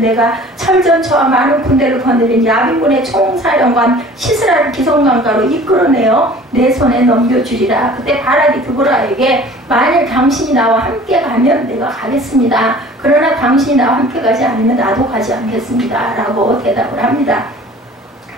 내가 철전차와 많은 군대를 거느린 야빈군의 총사령관 시스라를 기성강가로 이끌어내어 내 손에 넘겨주리라. 그때 바락이 드보라에게 만일 당신이 나와 함께 가면 내가 가겠습니다. 그러나 당신이 나와 함께 가지 않으면 나도 가지 않겠습니다. 라고 대답을 합니다.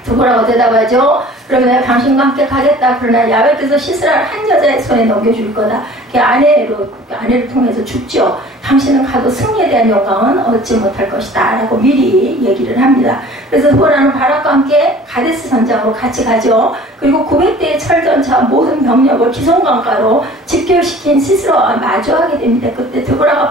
드보라가 대답하죠. 그러면 내가 당신과 함께 가겠다. 그러나 야훼께서 시스라를 한 여자의 손에 넘겨줄 거다. 그 아내를 통해서 죽죠. 당신은 가도 승리에 대한 영광은 얻지 못할 것이다. 라고 미리 얘기를 합니다. 그래서 드보라는 바락과 함께 가데스 전장으로 같이 가죠. 그리고 900대의 철전차와 모든 병력을 기송강가로 집결시킨 시스라와 마주하게 됩니다. 그때 드보라가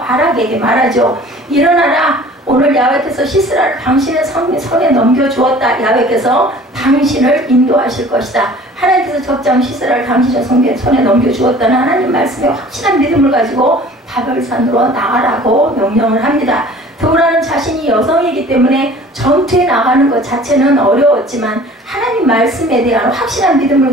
바락에게 말하죠. 일어나라. 오늘 야훼께서 시스라를 당신의 손에 넘겨주었다. 야훼께서 당신을 인도하실 것이다. 하나님께서 적장 시스라를 당신의 손에 넘겨주었다는 하나님 말씀에 확실한 믿음을 가지고 다볼산으로 나가라고 명령을 합니다. 드보라는 자신이 여성이기 때문에 전투에 나가는 것 자체는 어려웠지만 하나님 말씀에 대한 확실한 믿음을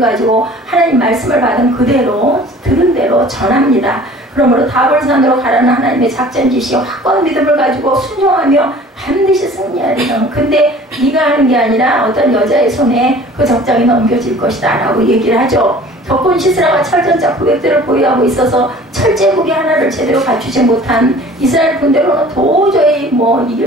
가지고 하나님 말씀을 받은 그대로 들은 대로 전합니다. 그러므로 다볼산으로 가라는 하나님의 작전 지시에 확고한 믿음을 가지고 순종하며 반드시 승리하리라. 근데 네가 하는 게 아니라 어떤 여자의 손에 그 적장이 넘겨질 것이다 라고 얘기를 하죠. 적군 시스라가 철전차 900대를 보유하고 있어서 철제국의 하나를 제대로 갖추지 못한 이스라엘 군대로는 도저히 이길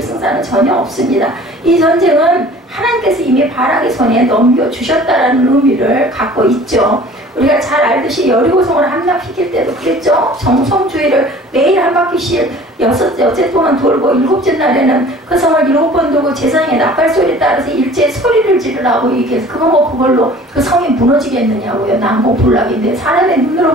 승산은 전혀 없습니다. 이 전쟁은 하나님께서 이미 바락의 손에 넘겨주셨다라는 의미를 갖고 있죠. 우리가 잘 알듯이 여리고성을 함락시킬 때도 그랬죠. 정성주의를 매일 한 바퀴씩 여째 동안 돌고 7째 날에는 그 성을 7번 돌고 제사장의 나팔소리에 따라서 일제히 소리를 지르라고 얘기해서 그걸로 그 성이 무너지겠느냐고요. 난공불락인데 사람의 눈으로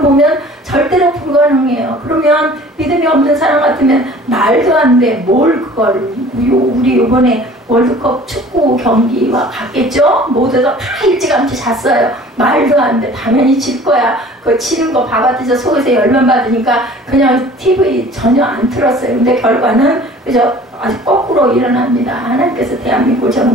보면 절대로 불가능해요. 그러면 믿음이 없는 사람 같으면 말도 안 돼. 뭘 그걸 우리 이번에 월드컵 축구 경기와 같겠죠? 모두가 다 일찌감치 잤어요. 말도 안 돼. 당연히 질 거야. 그 치는 거 봐봤더니 속에서 열만 받으니까 그냥 TV 전혀 안 틀었어요. 근데 결과는 그저 아주 거꾸로 일어납니다. 하나님께서 대한민국을 저는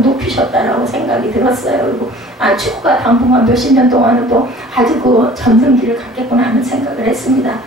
높이셨다라고 생각이 들었어요. 그리고 축구가 당분간 몇십 년 동안은 아주 그 전성기를 갖겠구나 하는 생각을 했습니다.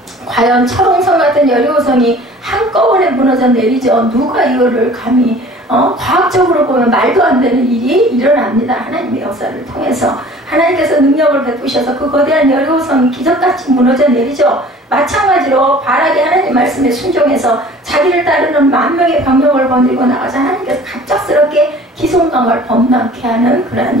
과연 철옹성 같은 여리고성이 한꺼번에 무너져 내리죠. 누가 이거를 감히 과학적으로 보면 말도 안 되는 일이 일어납니다. 하나님의 역사를 통해서 하나님께서 능력을 베푸셔서 그 거대한 여리고성이 기적같이 무너져 내리죠. 마찬가지로 바락이 하나님 말씀에 순종해서 자기를 따르는 10,000명의 병력을 거느리고 나가서 하나님께서 갑작스럽게 기송강을 범람케 하는 그러한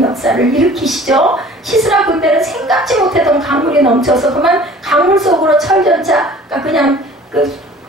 역사를 일으키시죠. 시스라 군대는 생각지 못했던 강물이 넘쳐서 그만 강물 속으로 철전차가 그냥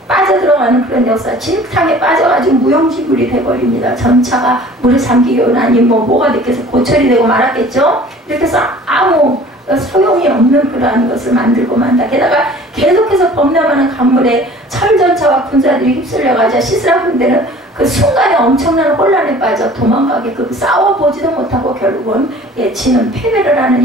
빠져들어가는 그런 역사, 진흙탕에 빠져가지고 무용지물이 돼버립니다. 전차가 물에 잠기고 나니 뭐가 됐겠어, 고철이 되고 말았겠죠. 이렇게 해서 아무 소용이 없는 그러한 것을 만들고 만다. 게다가 계속해서 범람하는 강물에 철전차와 군사들이 휩쓸려가자 시스라 군대는 그 순간에 엄청난 혼란에 빠져 도망가게끔 싸워보지도 못하고 결국은 지는 패배를 하는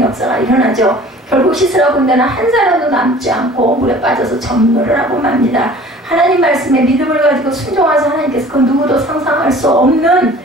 역사가 일어나죠. 결국 시스라 군대는 한 사람도 남지 않고 물에 빠져서 전멸을 하고 맙니다. 하나님 말씀에 믿음을 가지고 순종하셔서 하나님께서 그 누구도 상상할 수 없는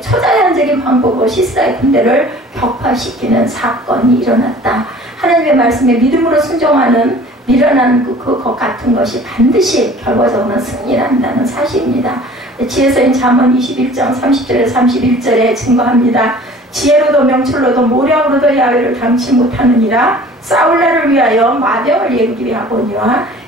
초자연적인 방법으로 시스라의 군대를 격파시키는 사건이 일어났다. 하나님의 말씀에 믿음으로 순종하는 미련한 것 같은 것이 반드시 결과적으로는 승리한다는 사실입니다. 지혜서인 잠언 21장 30절에 31절에 증거합니다. 지혜로도 명철로도 모략으로도 야훼를 당치 못하느니라. 싸울 날을 위하여 마병을 예비하거니와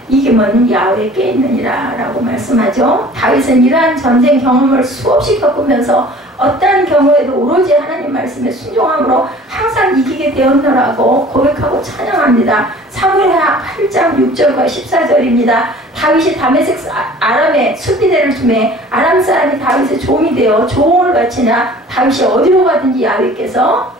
이김은 야훼께 있느니라 라고 말씀하죠. 다윗은 이러한 전쟁 경험을 수없이 겪으면서 어떠한 경우에도 오로지 하나님 말씀에 순종함으로 항상 이기게 되었노라고 고백하고 찬양합니다. 사무엘하 8장 6절과 14절입니다. 다윗이 다메섹 아람에 수비대를 주매 아람 사람이 다윗의 종이 되어 조공을 바치나 다윗이 어디로 가든지 야훼께서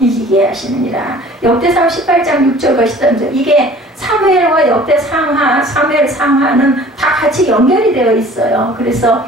이기게 하시느니라. 역대상 18장 6절과 13절, 이게 사무엘과 역대 상하, 사무엘 상하는 다 같이 연결이 되어 있어요. 그래서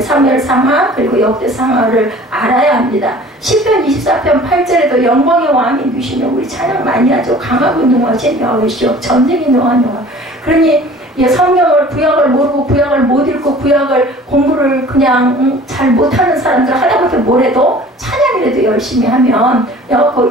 사무엘 상하 그리고 역대 상하를 알아야 합니다. 시편 24편 8절에도 영광의 왕이 누시며, 우리 찬양 많이 하죠. 강하고 능하신 여호와시오, 전쟁이 능한 여호와. 그러니 성경을 구약을 모르고 구약을 못 읽고 구약을 공부를 그냥 잘 못하는 사람들 하다못해 뭐래도 찬양이라도 열심히 하면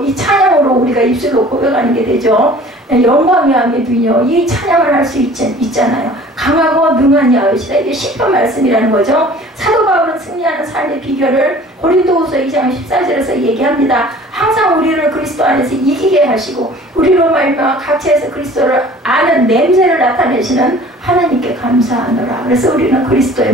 이 찬양으로 우리가 입술로 고백하는 게 되죠. 영광의 왕의 누이여, 이 찬양을 할 수 있잖아요. 강하고 능한 여호와시다. 이게 시편 말씀이라는 거죠. 사도 바울은 승리하는 삶의 비결을 고린도후서 2장 14절에서 얘기합니다. 항상 우리를 그리스도 안에서 이기게 하시고 우리로 말미암아 각체에서 그리스도를 아는 냄새를 나타내시는 하나님께 감사하노라. 그래서 우리는 그리스도의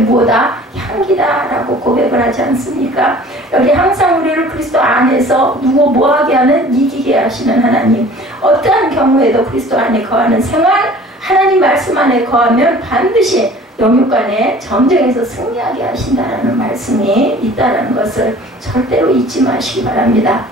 무엇다? 향기다라고 고백을 하지 않습니까? 여기 항상 우리를 그리스도 안에서 누구 뭐하게 하는, 이기게 하시는 하나님. 어떠한 경우에도 그리스도 안에 거하는 생활, 하나님 말씀 안에 거하면 반드시 영육간에 전쟁에서 승리하게 하신다라는 말씀이 있다는 것을 절대로 잊지 마시기 바랍니다.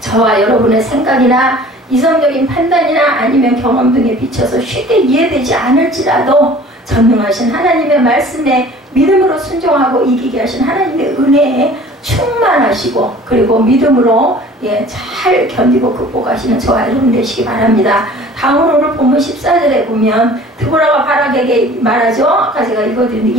저와 여러분의 생각이나 이성적인 판단이나 아니면 경험 등에 비춰서 쉽게 이해되지 않을지라도 전능하신 하나님의 말씀에 믿음으로 순종하고 이기게 하신 하나님의 은혜에 충만하시고 그리고 믿음으로 잘 견디고 극복하시는 저와 여러분 되시기 바랍니다. 다음으로 오늘 본문 14절에 보면 드보라가 바락에게 말하죠. 아까 제가 읽어드렸는데,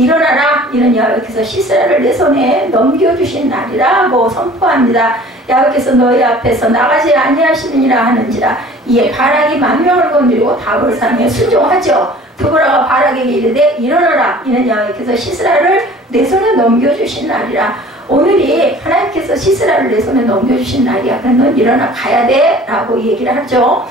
일어나라, 이는 여호와께서 시스라를 내 손에 넘겨주신 날이라고 선포합니다. 여호와께서 너희 앞에서 나가지 아니하시느니라 하는지라. 이에 바락이 10,000명을 건드리고 다볼산에 순종하죠. 드보라가 바락에게 이르되 일어나라, 이는 여호와께서 시스라를 내 손에 넘겨주신 날이라. 오늘이 하나님께서 시스라를 내 손에 넘겨주신 날이야. 그래서 넌 일어나 가야 돼 라고 얘기를 하죠.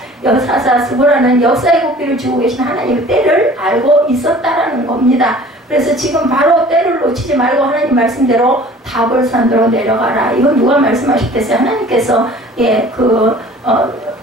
여사사 스보라는 역사의 고삐를 주고 계신 하나님의 때를 알고 있었다라는 겁니다. 그래서 지금 바로 때를 놓치지 말고 하나님 말씀대로 다볼산으로 내려가라. 이건 누가 말씀하셨겠어요? 하나님께서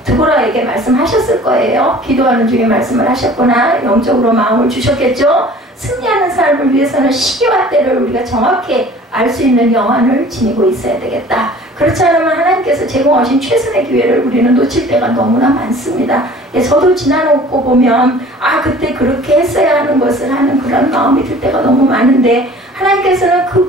드보라에게 말씀하셨을 거예요. 기도하는 중에 말씀을 하셨거나 영적으로 마음을 주셨겠죠. 승리하는 삶을 위해서는 시기와 때를 우리가 정확히 알 수 있는 영안을 지니고 있어야 되겠다. 그렇지 않으면 하나님께서 제공하신 최선의 기회를 우리는 놓칠 때가 너무나 많습니다. 예, 저도 지나놓고 보면 그때 그렇게 했어야 하는 것을 하는 그런 마음이 들 때가 너무 많은데 하나님께서는 그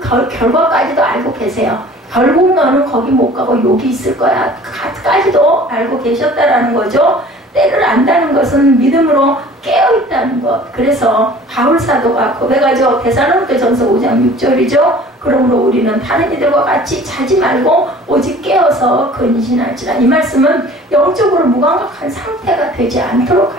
결과까지도 알고 계세요. 결국 너는 거기 못 가고 여기 있을 거야 까지도 알고 계셨다라는 거죠. 때를 안다는 것은 믿음으로 깨어있다는 것. 그래서 바울 사도가 고백하죠. 데살로니가전서 5장 6절이죠. 그러므로 우리는 다른 이들과 같이 자지 말고 오직 깨어서 근신할지라. 이 말씀은 영적으로 무감각한 상태가 되지 않도록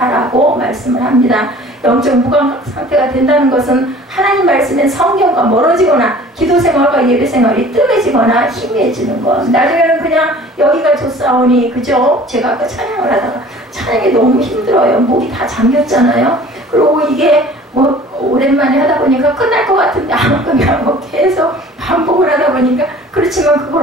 하라고 말씀을 합니다. 영적 무감각 상태가 된다는 것은 하나님 말씀의 성경과 멀어지거나 기도 생활과 예배 생활이 뜸해지거나 희미해지는 것. 나중에는 그냥 여기가 좋사오니 그죠? 제가 아까 찬양을 하다가 찬양이 너무 힘들어요. 목이 다 잠겼잖아요. 그리고 이게 뭐 오랜만에 하다 보니까 끝날 것 같은데 안 끝나고 계속 반복을 하다 보니까 그렇지만 그걸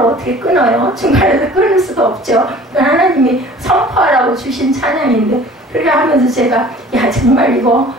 어떻게 끊어요? 중간에서 끊을 수도 없죠. 하나님이 선포하라고 주신 찬양인데 그렇게 하면서 제가 정말 이거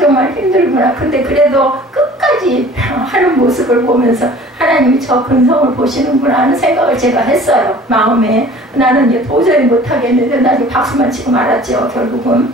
정말 힘들구나. 근데 그래도 끝까지 하는 모습을 보면서 하나님이 저 근성을 보시는구나 하는 생각을 제가 했어요. 마음에. 나는 이제 도저히 못하겠는데 나중에 박수만 치고 말았죠. 결국은.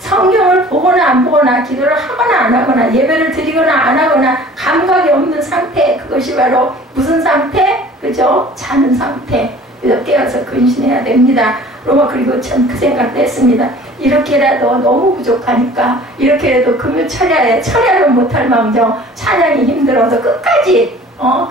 성경을 보거나 안 보거나 기도를 하거나 안 하거나 예배를 드리거나 안 하거나 감각이 없는 상태. 그것이 바로 무슨 상태? 그죠? 자는 상태. 그래서 깨어서 근신해야 됩니다. 로마 그리고 전 그 생각도 했습니다. 이렇게라도 너무 부족하니까 이렇게라도 금요 철야를 못할 망정 찬양이 힘들어서 끝까지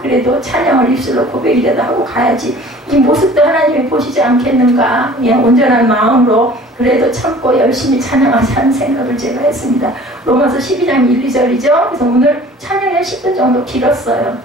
그래도 찬양을 입술로 고백이라도 하고 가야지. 이 모습도 하나님이 보시지 않겠는가. 온전한 마음으로 그래도 참고 열심히 찬양하자는 생각을 제가 했습니다. 로마서 12장 1, 2절이죠. 그래서 오늘 찬양이 10분 정도 길었어요.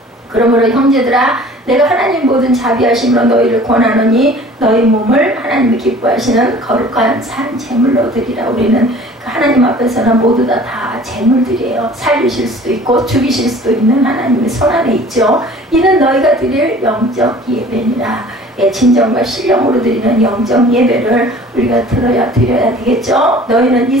그러므로 형제들아 내가 하나님 모든 자비하심으로 너희를 권하노니 너희 몸을 하나님이 기뻐하시는 거룩한 산 제물로 드리라. 우리는 하나님 앞에서는 모두 다 제물들이에요. 살리실 수도 있고 죽이실 수도 있는 하나님의 손안에 있죠. 이는 너희가 드릴 영적 예배니라. 진정과 신령으로 드리는 영적 예배를 우리가 드려야 되겠죠. 너희는 이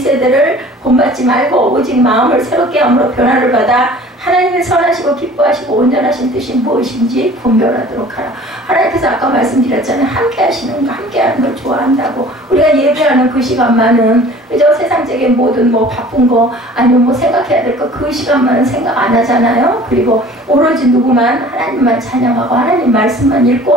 세대를 본받지 말고 오직 마음을 새롭게 함으로 변화를 받아 하나님의 선하시고 기뻐하시고 온전하신 뜻이 무엇인지 분별하도록 하라. 하나님께서 아까 말씀드렸잖아요. 함께 하는 걸 좋아한다고. 우리가 예배하는 그 시간만은 그저 세상적인 모든 바쁜 거 아니면 생각해야 될 거 그 시간만은 생각 안 하잖아요. 그리고 오로지 누구만 하나님만 찬양하고 하나님 말씀만 읽고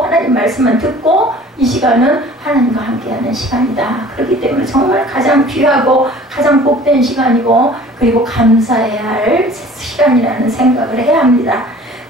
하나님 말씀만 듣고 이 시간은 하나님과 함께하는 시간이다. 그렇기 때문에 정말 가장 귀하고 가장 복된 시간이고 그리고 감사해야 할 시간이라는 생각을 해야 합니다.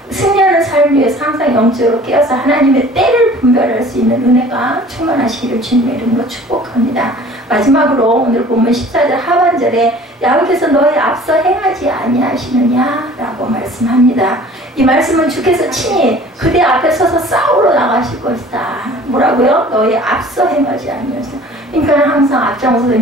승리하는 삶을 위해서 항상 영적으로 깨어서 하나님의 때를 분별할 수 있는 은혜가 충만하시기를 주님의 이름으로 축복합니다. 마지막으로 오늘 본문 14절 하반절에 야훼께서 너희 앞서 행하지 아니하시느냐라고 말씀합니다. 이 말씀은 주께서 친히 그대 앞에 서서 싸우러 나가실 것이다. 뭐라고요? 너희 앞서 행하지 아니하시느냐. 그러니까 항상 앞장서서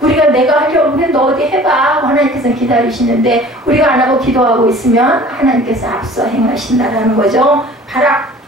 우리가 내가 하려고 그래 너 어디 해봐 하나님께서 기다리시는데 우리가 안 하고 기도하고 있으면 하나님께서 앞서 행하신다라는 거죠.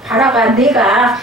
바라가 내가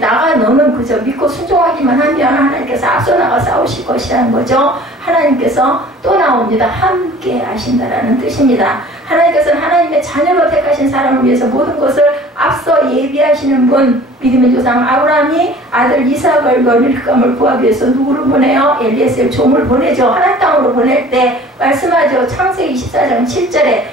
나가 너는 그저 믿고 순종하기만 하면 하나님께서 앞서 나가 싸우실 것이라는 거죠. 하나님께서 또 나옵니다. 함께 하신다라는 뜻입니다. 하나님께서는 하나님의 자녀로 택하신 사람을 위해서 모든 것을 앞서 예비하시는 분. 믿음의 조상 아브라함이 아들 이삭을 며느리감을 구하기 위해서 누구를 보내요? 엘리에셀 종을 보내죠. 하나님 땅으로 보낼 때 말씀하죠. 창세기 24장 7절에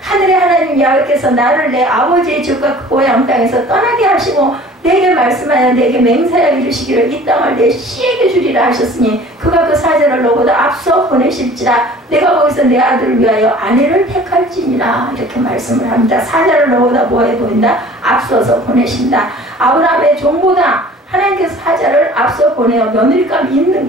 하늘의 하나님 야훼께서 나를 내 아버지의 집과 그 고향 땅에서 떠나게 하시고 내게 말씀하여 내게 맹세하여 이르시기를 이 땅을 내 씨에게 주리라 하셨으니 그가 그 사자를 너보다 앞서 보내실지라 내가 거기서 내 아들을 위하여 아내를 택할지니라. 이렇게 말씀을 합니다. 사자를 너보다 뭐해 보인다? 앞서서 보내신다. 아브라함의 종보다 하나님께서 사자를 앞서 보내어 며느리감 있는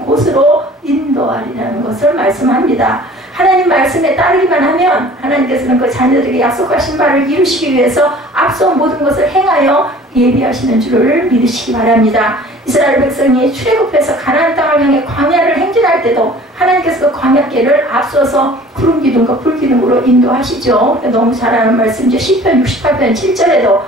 곳으로 인도하리라는 것을 말씀합니다. 하나님 말씀에 따르기만 하면 하나님께서는 그 자녀들에게 약속하신 바를 이루시기 위해서 앞서 모든 것을 행하여 예비하시는 줄을 믿으시기 바랍니다. 이스라엘 백성이 출애굽해서 가나안 땅을 향해 광야를 행진할 때도 하나님께서 그 광야길을 앞서서 구름 기둥과 불 기둥으로 인도하시죠. 너무 잘 아는 말씀이죠. 시편 68편 7절에도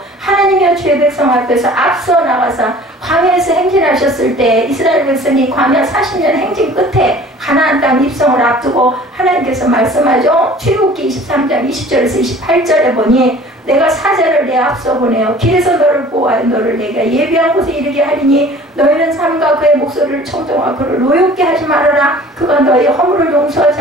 하나님이여 주의 백성 앞에서 앞서 나가서 광야에서 행진하셨을 때 이스라엘 백성이 광야 40년 행진 끝에 가나안 땅 입성을 앞두고 하나님께서 말씀하죠. 출애굽기 23장 20절에서 28절에 보니 내가 사자를 내 앞서 보내어 길에서 너를 보호하여 너를 내가 예비한 곳에 이르게 하리니 너희는 삼가 그의 목소리를 청종하고 그를 노엽게 하지 말아라. 그가 너희 허물을 용서하지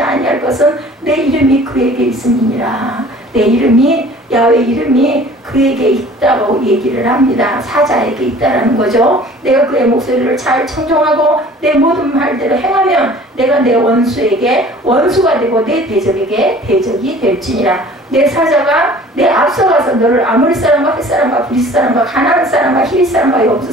아니할 것은 내 이름이 그에게 있음이니라. 내 이름이 야훼 이름이 그에게 있다고 얘기를 합니다. 사자에게 있다라는 거죠. 내가 그의 목소리를 잘 청종하고 내 모든 말대로 행하면 내가 내 원수에게 원수가 되고 내 대적에게 대적이 될지니라. 내 사자가 내 앞서가서 너를 아모리 사람과 헷 사람과 브리스 사람과 가나안 사람과 히릿 사람과 여부스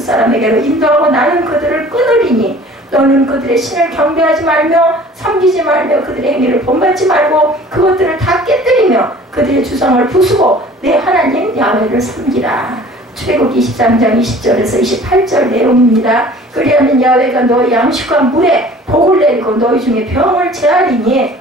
사람에게로 인도하고 나는 그들을 끊으리니 너는 그들의 신을 경배하지 말며 섬기지 말며 그들의 행위를 본받지 말고 그것들을 다 깨뜨리며 그들의 주성을 부수고 내 하나님 야훼를 섬기라. 출애굽기 23장 20절에서 28절 내용입니다. 그리하면 야훼가 너희 양식과 물에 복을 내리고 너희 중에 병을 제하리니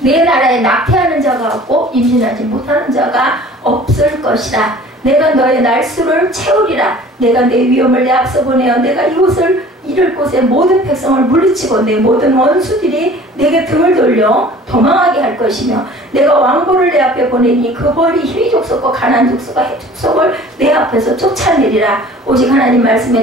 내 나라에 낙태하는 자가 없고 임신하지 못하는 자가 없을 것이다. 내가 너의 날수를 채우리라. 내가 내 위엄을 내 앞서 보내어 내가 이곳을 이를 곳에 모든 백성을 물리치고 내 모든 원수들이 내게 등을 돌려 도망하게 할 것이며 내가 왕보를 내 앞에 보내니 그 벌이 히위 족속과 가나안 족속과 헷 족속을 내 앞에서 쫓아내리라. 오직 하나님 말씀에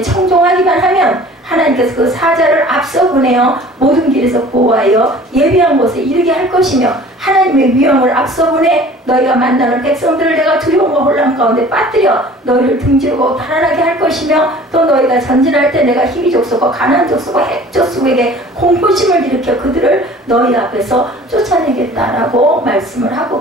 청종하기만 하면 하나님께서 그 사자를 앞서 보내어 모든 길에서 보호하여 예비한 곳에 이르게 할 것이며 하나님의 위엄을 앞서 보내 너희가 만나는 백성들을 내가 두려움과 혼란 가운데 빠뜨려 너희를 등지르고 달아나게 할 것이며 또 너희가 전진할 때 내가 히위 족속과 가나안 족속과 헷 족속에게 공포심을 일으켜 그들을 너희 앞에서 쫓아내겠다라고 말씀을 하고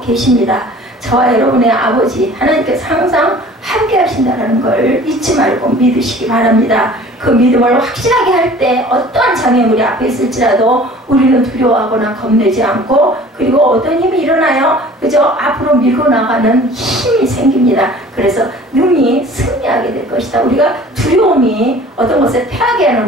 계십니다. 저와 여러분의 아버지 하나님께서 항상 함께 하신다는 걸 잊지 말고 믿으시기 바랍니다. 그 믿음을 확실하게 할 때 어떠한 장애물이 앞에 있을지라도 우리는 두려워하거나 겁내지 않고 그리고 어떤 힘이 일어나요? 그저 앞으로 밀고 나가는 힘이 생깁니다. 그래서 능히 승리하게 될 것이다. 우리가 두려움이 어떤 것을 패하게 하는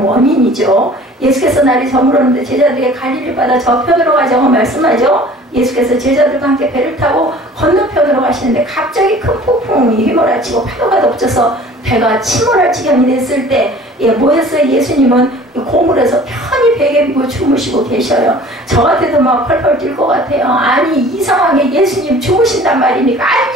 원인이죠. 예수께서 날이 저물었는데 제자들에게 갈릴리 바다 저편으로 가자고 말씀하죠. 예수께서 제자들과 함께 배를 타고 건너편으로 가시는데 갑자기 큰 폭풍이 휘몰아치고 파도가 덮쳐서 배가 침몰할 지경이 됐을 때 뭐였어요? 예수님은 고물에서 편히 베개 비고 주무시고 계셔요. 저 같아도 막 펄펄 뛸 것 같아요. 아니 이 상황에 예수님 주무신단 말이니까 안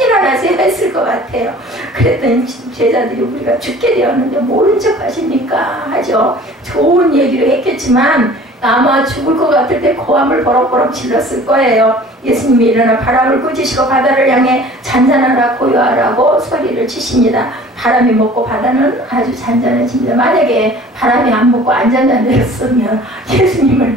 일어나세요 했을 것 같아요. 그랬더니 제자들이 우리가 죽게 되었는데 모른 척 하십니까 하죠. 좋은 얘기를 했겠지만 아마 죽을 것 같을 때 고함을 버럭버럭 질렀을 거예요. 예수님이 일어나 바람을 꾸짖으시고 바다를 향해 잔잔하라 고요하라고 소리를 치십니다. 바람이 먹고 바다는 아주 잔잔해집니다. 만약에 바람이 안 먹고 안 잔잔했으면 예수님을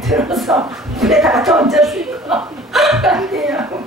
들어서 물에다가 던졌을 거 같네요.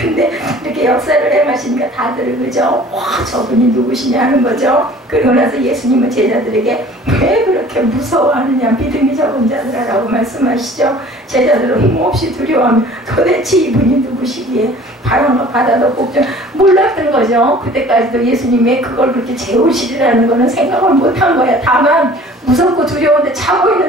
근데 이렇게 역사를 행하시니까 다들 그죠? 와 저분이 누구시냐 하는 거죠. 그리고 나서 예수님은 제자들에게 왜 그렇게 무서워하느냐 믿음이 적은 자들아라고 말씀하시죠. 제자들은 힘없이 두려워하며 도대체 이분이 누구시기에 바람과 바다도 걱정 몰랐던 거죠. 그때까지도 예수님이 그걸 그렇게 재우시리라는 거는 생각을 못한 거야. 다만 무섭고 두려운데 자고 있는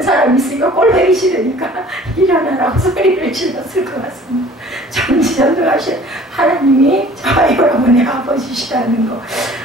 사람이 있으니까 꼴보기 싫으니까 일어나라고 소리를 질렀을 것 같습니다. 전지전능하신 하나님이 저와 여러분의 아버지시라는 거.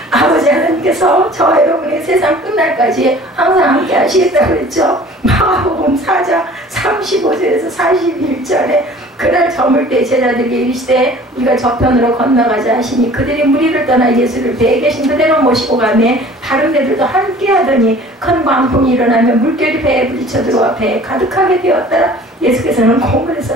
아버지 하나님께서 저와 여러분의 세상 끝날까지 항상 함께 하시겠다고 그랬죠. 마가복음 4장 35절에서 41절에 그날 저물 때 제자들에게 이르시되 우리가 저편으로 건너가자 하시니 그들이 무리를 떠나 예수를 배에 계신 그대로 모시고 가매 다른 데들도 함께 하더니 큰 광풍이 일어나며 물결이 배에 부딪혀 들어와 배에 가득하게 되었더라. 예수께서는 고물에서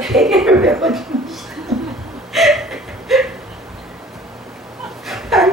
베개를 메고 주무시더니 아니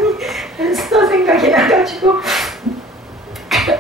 또 생각이 나가지고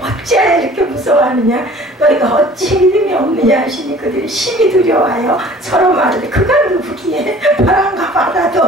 어찌하여 이렇게 무서워하느냐 너희가 어찌 믿음이 없느냐 하시니 그들이 심히 두려워하여 서로 말하되 그가 누구기에 바람과 바다도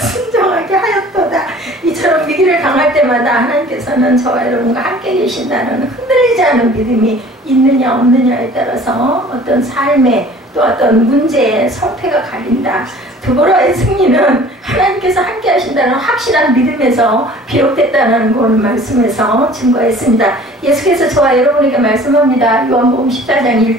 순종하게 하였도다. 이처럼 위기를 당할 때마다 하나님께서는 저와 여러분과 함께 계신다는 흔들리지 않은 믿음이 있느냐 없느냐에 따라서 어떤 삶의 또 어떤 문제에 성패가 갈린다. 드보라의 승리는 하나님께서 함께 하신다는 확실한 믿음에서 비롯됐다는 걸 말씀에서 증거했습니다. 예수께서 저와 여러분에게 말씀합니다. 요한복음 14장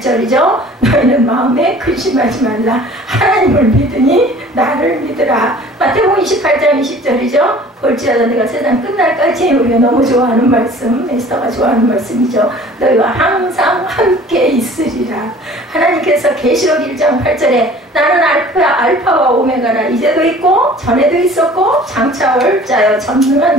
1절이죠. 너희는 마음에 근심하지 말라. 하나님을 믿으니 나를 믿으라. 마태복음 28장 20절이죠. 볼지라도 내가 세상 끝날까지 우리가 너무 좋아하는 말씀, 에스더가 좋아하는 말씀이죠. 너희와 항상 함께 있으리라. 하나님께서 계시록 1장 8절에 나는 알파와 오메가라. 이제도 있고 전에도 있었고 장차 올 자여 전능한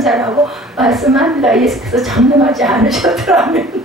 자라고 말씀합니다. 예수께서 전능하지 않으셨더라면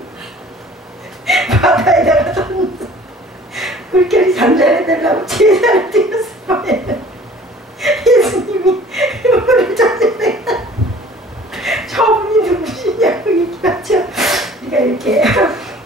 바다에다가 던져 물결이 잠자리되려고 제사를 드렸을 거예요. 예수님이 물을 던져내가 저분이 누구시냐고 얘기하죠. 우리가 이렇게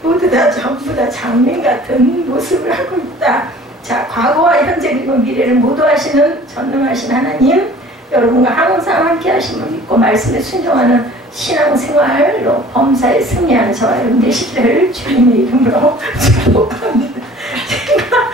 모두 다 전부 다 장면 같은 모습을 하고 있다. 자, 과거와 현재 그리고 미래를 모두 하시는 전능하신 하나님, 여러분과 항상 함께 하심을 믿고 말씀에 순종하는 신앙생활로 범사에 승리하는 저와 여러분 되시기를 주님의 이름으로 축복합니다. 제가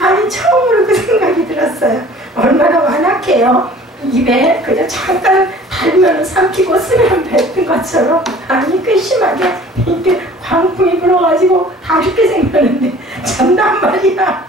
아니 처음으로 그 생각이 들었어요. 얼마나 완악해요. 입에 그냥 잠깐 달면 삼키고 쓰면 뱉은 것처럼 아니 꽤 심하게 이렇게 광풍이 불어가지고 다르게 생겼는데 참난 말이야.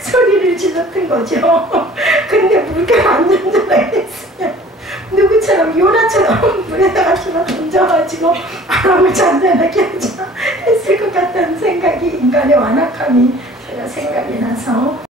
소리를 질렀던 거죠. 근데 물결 완전 전화했어요. 누구처럼 요나처럼 물에다가 집어 던져가지고 바람을 잔잔하게 하자 했을 것 같다는 생각이 인간의 완악함이 제가 생각이 나서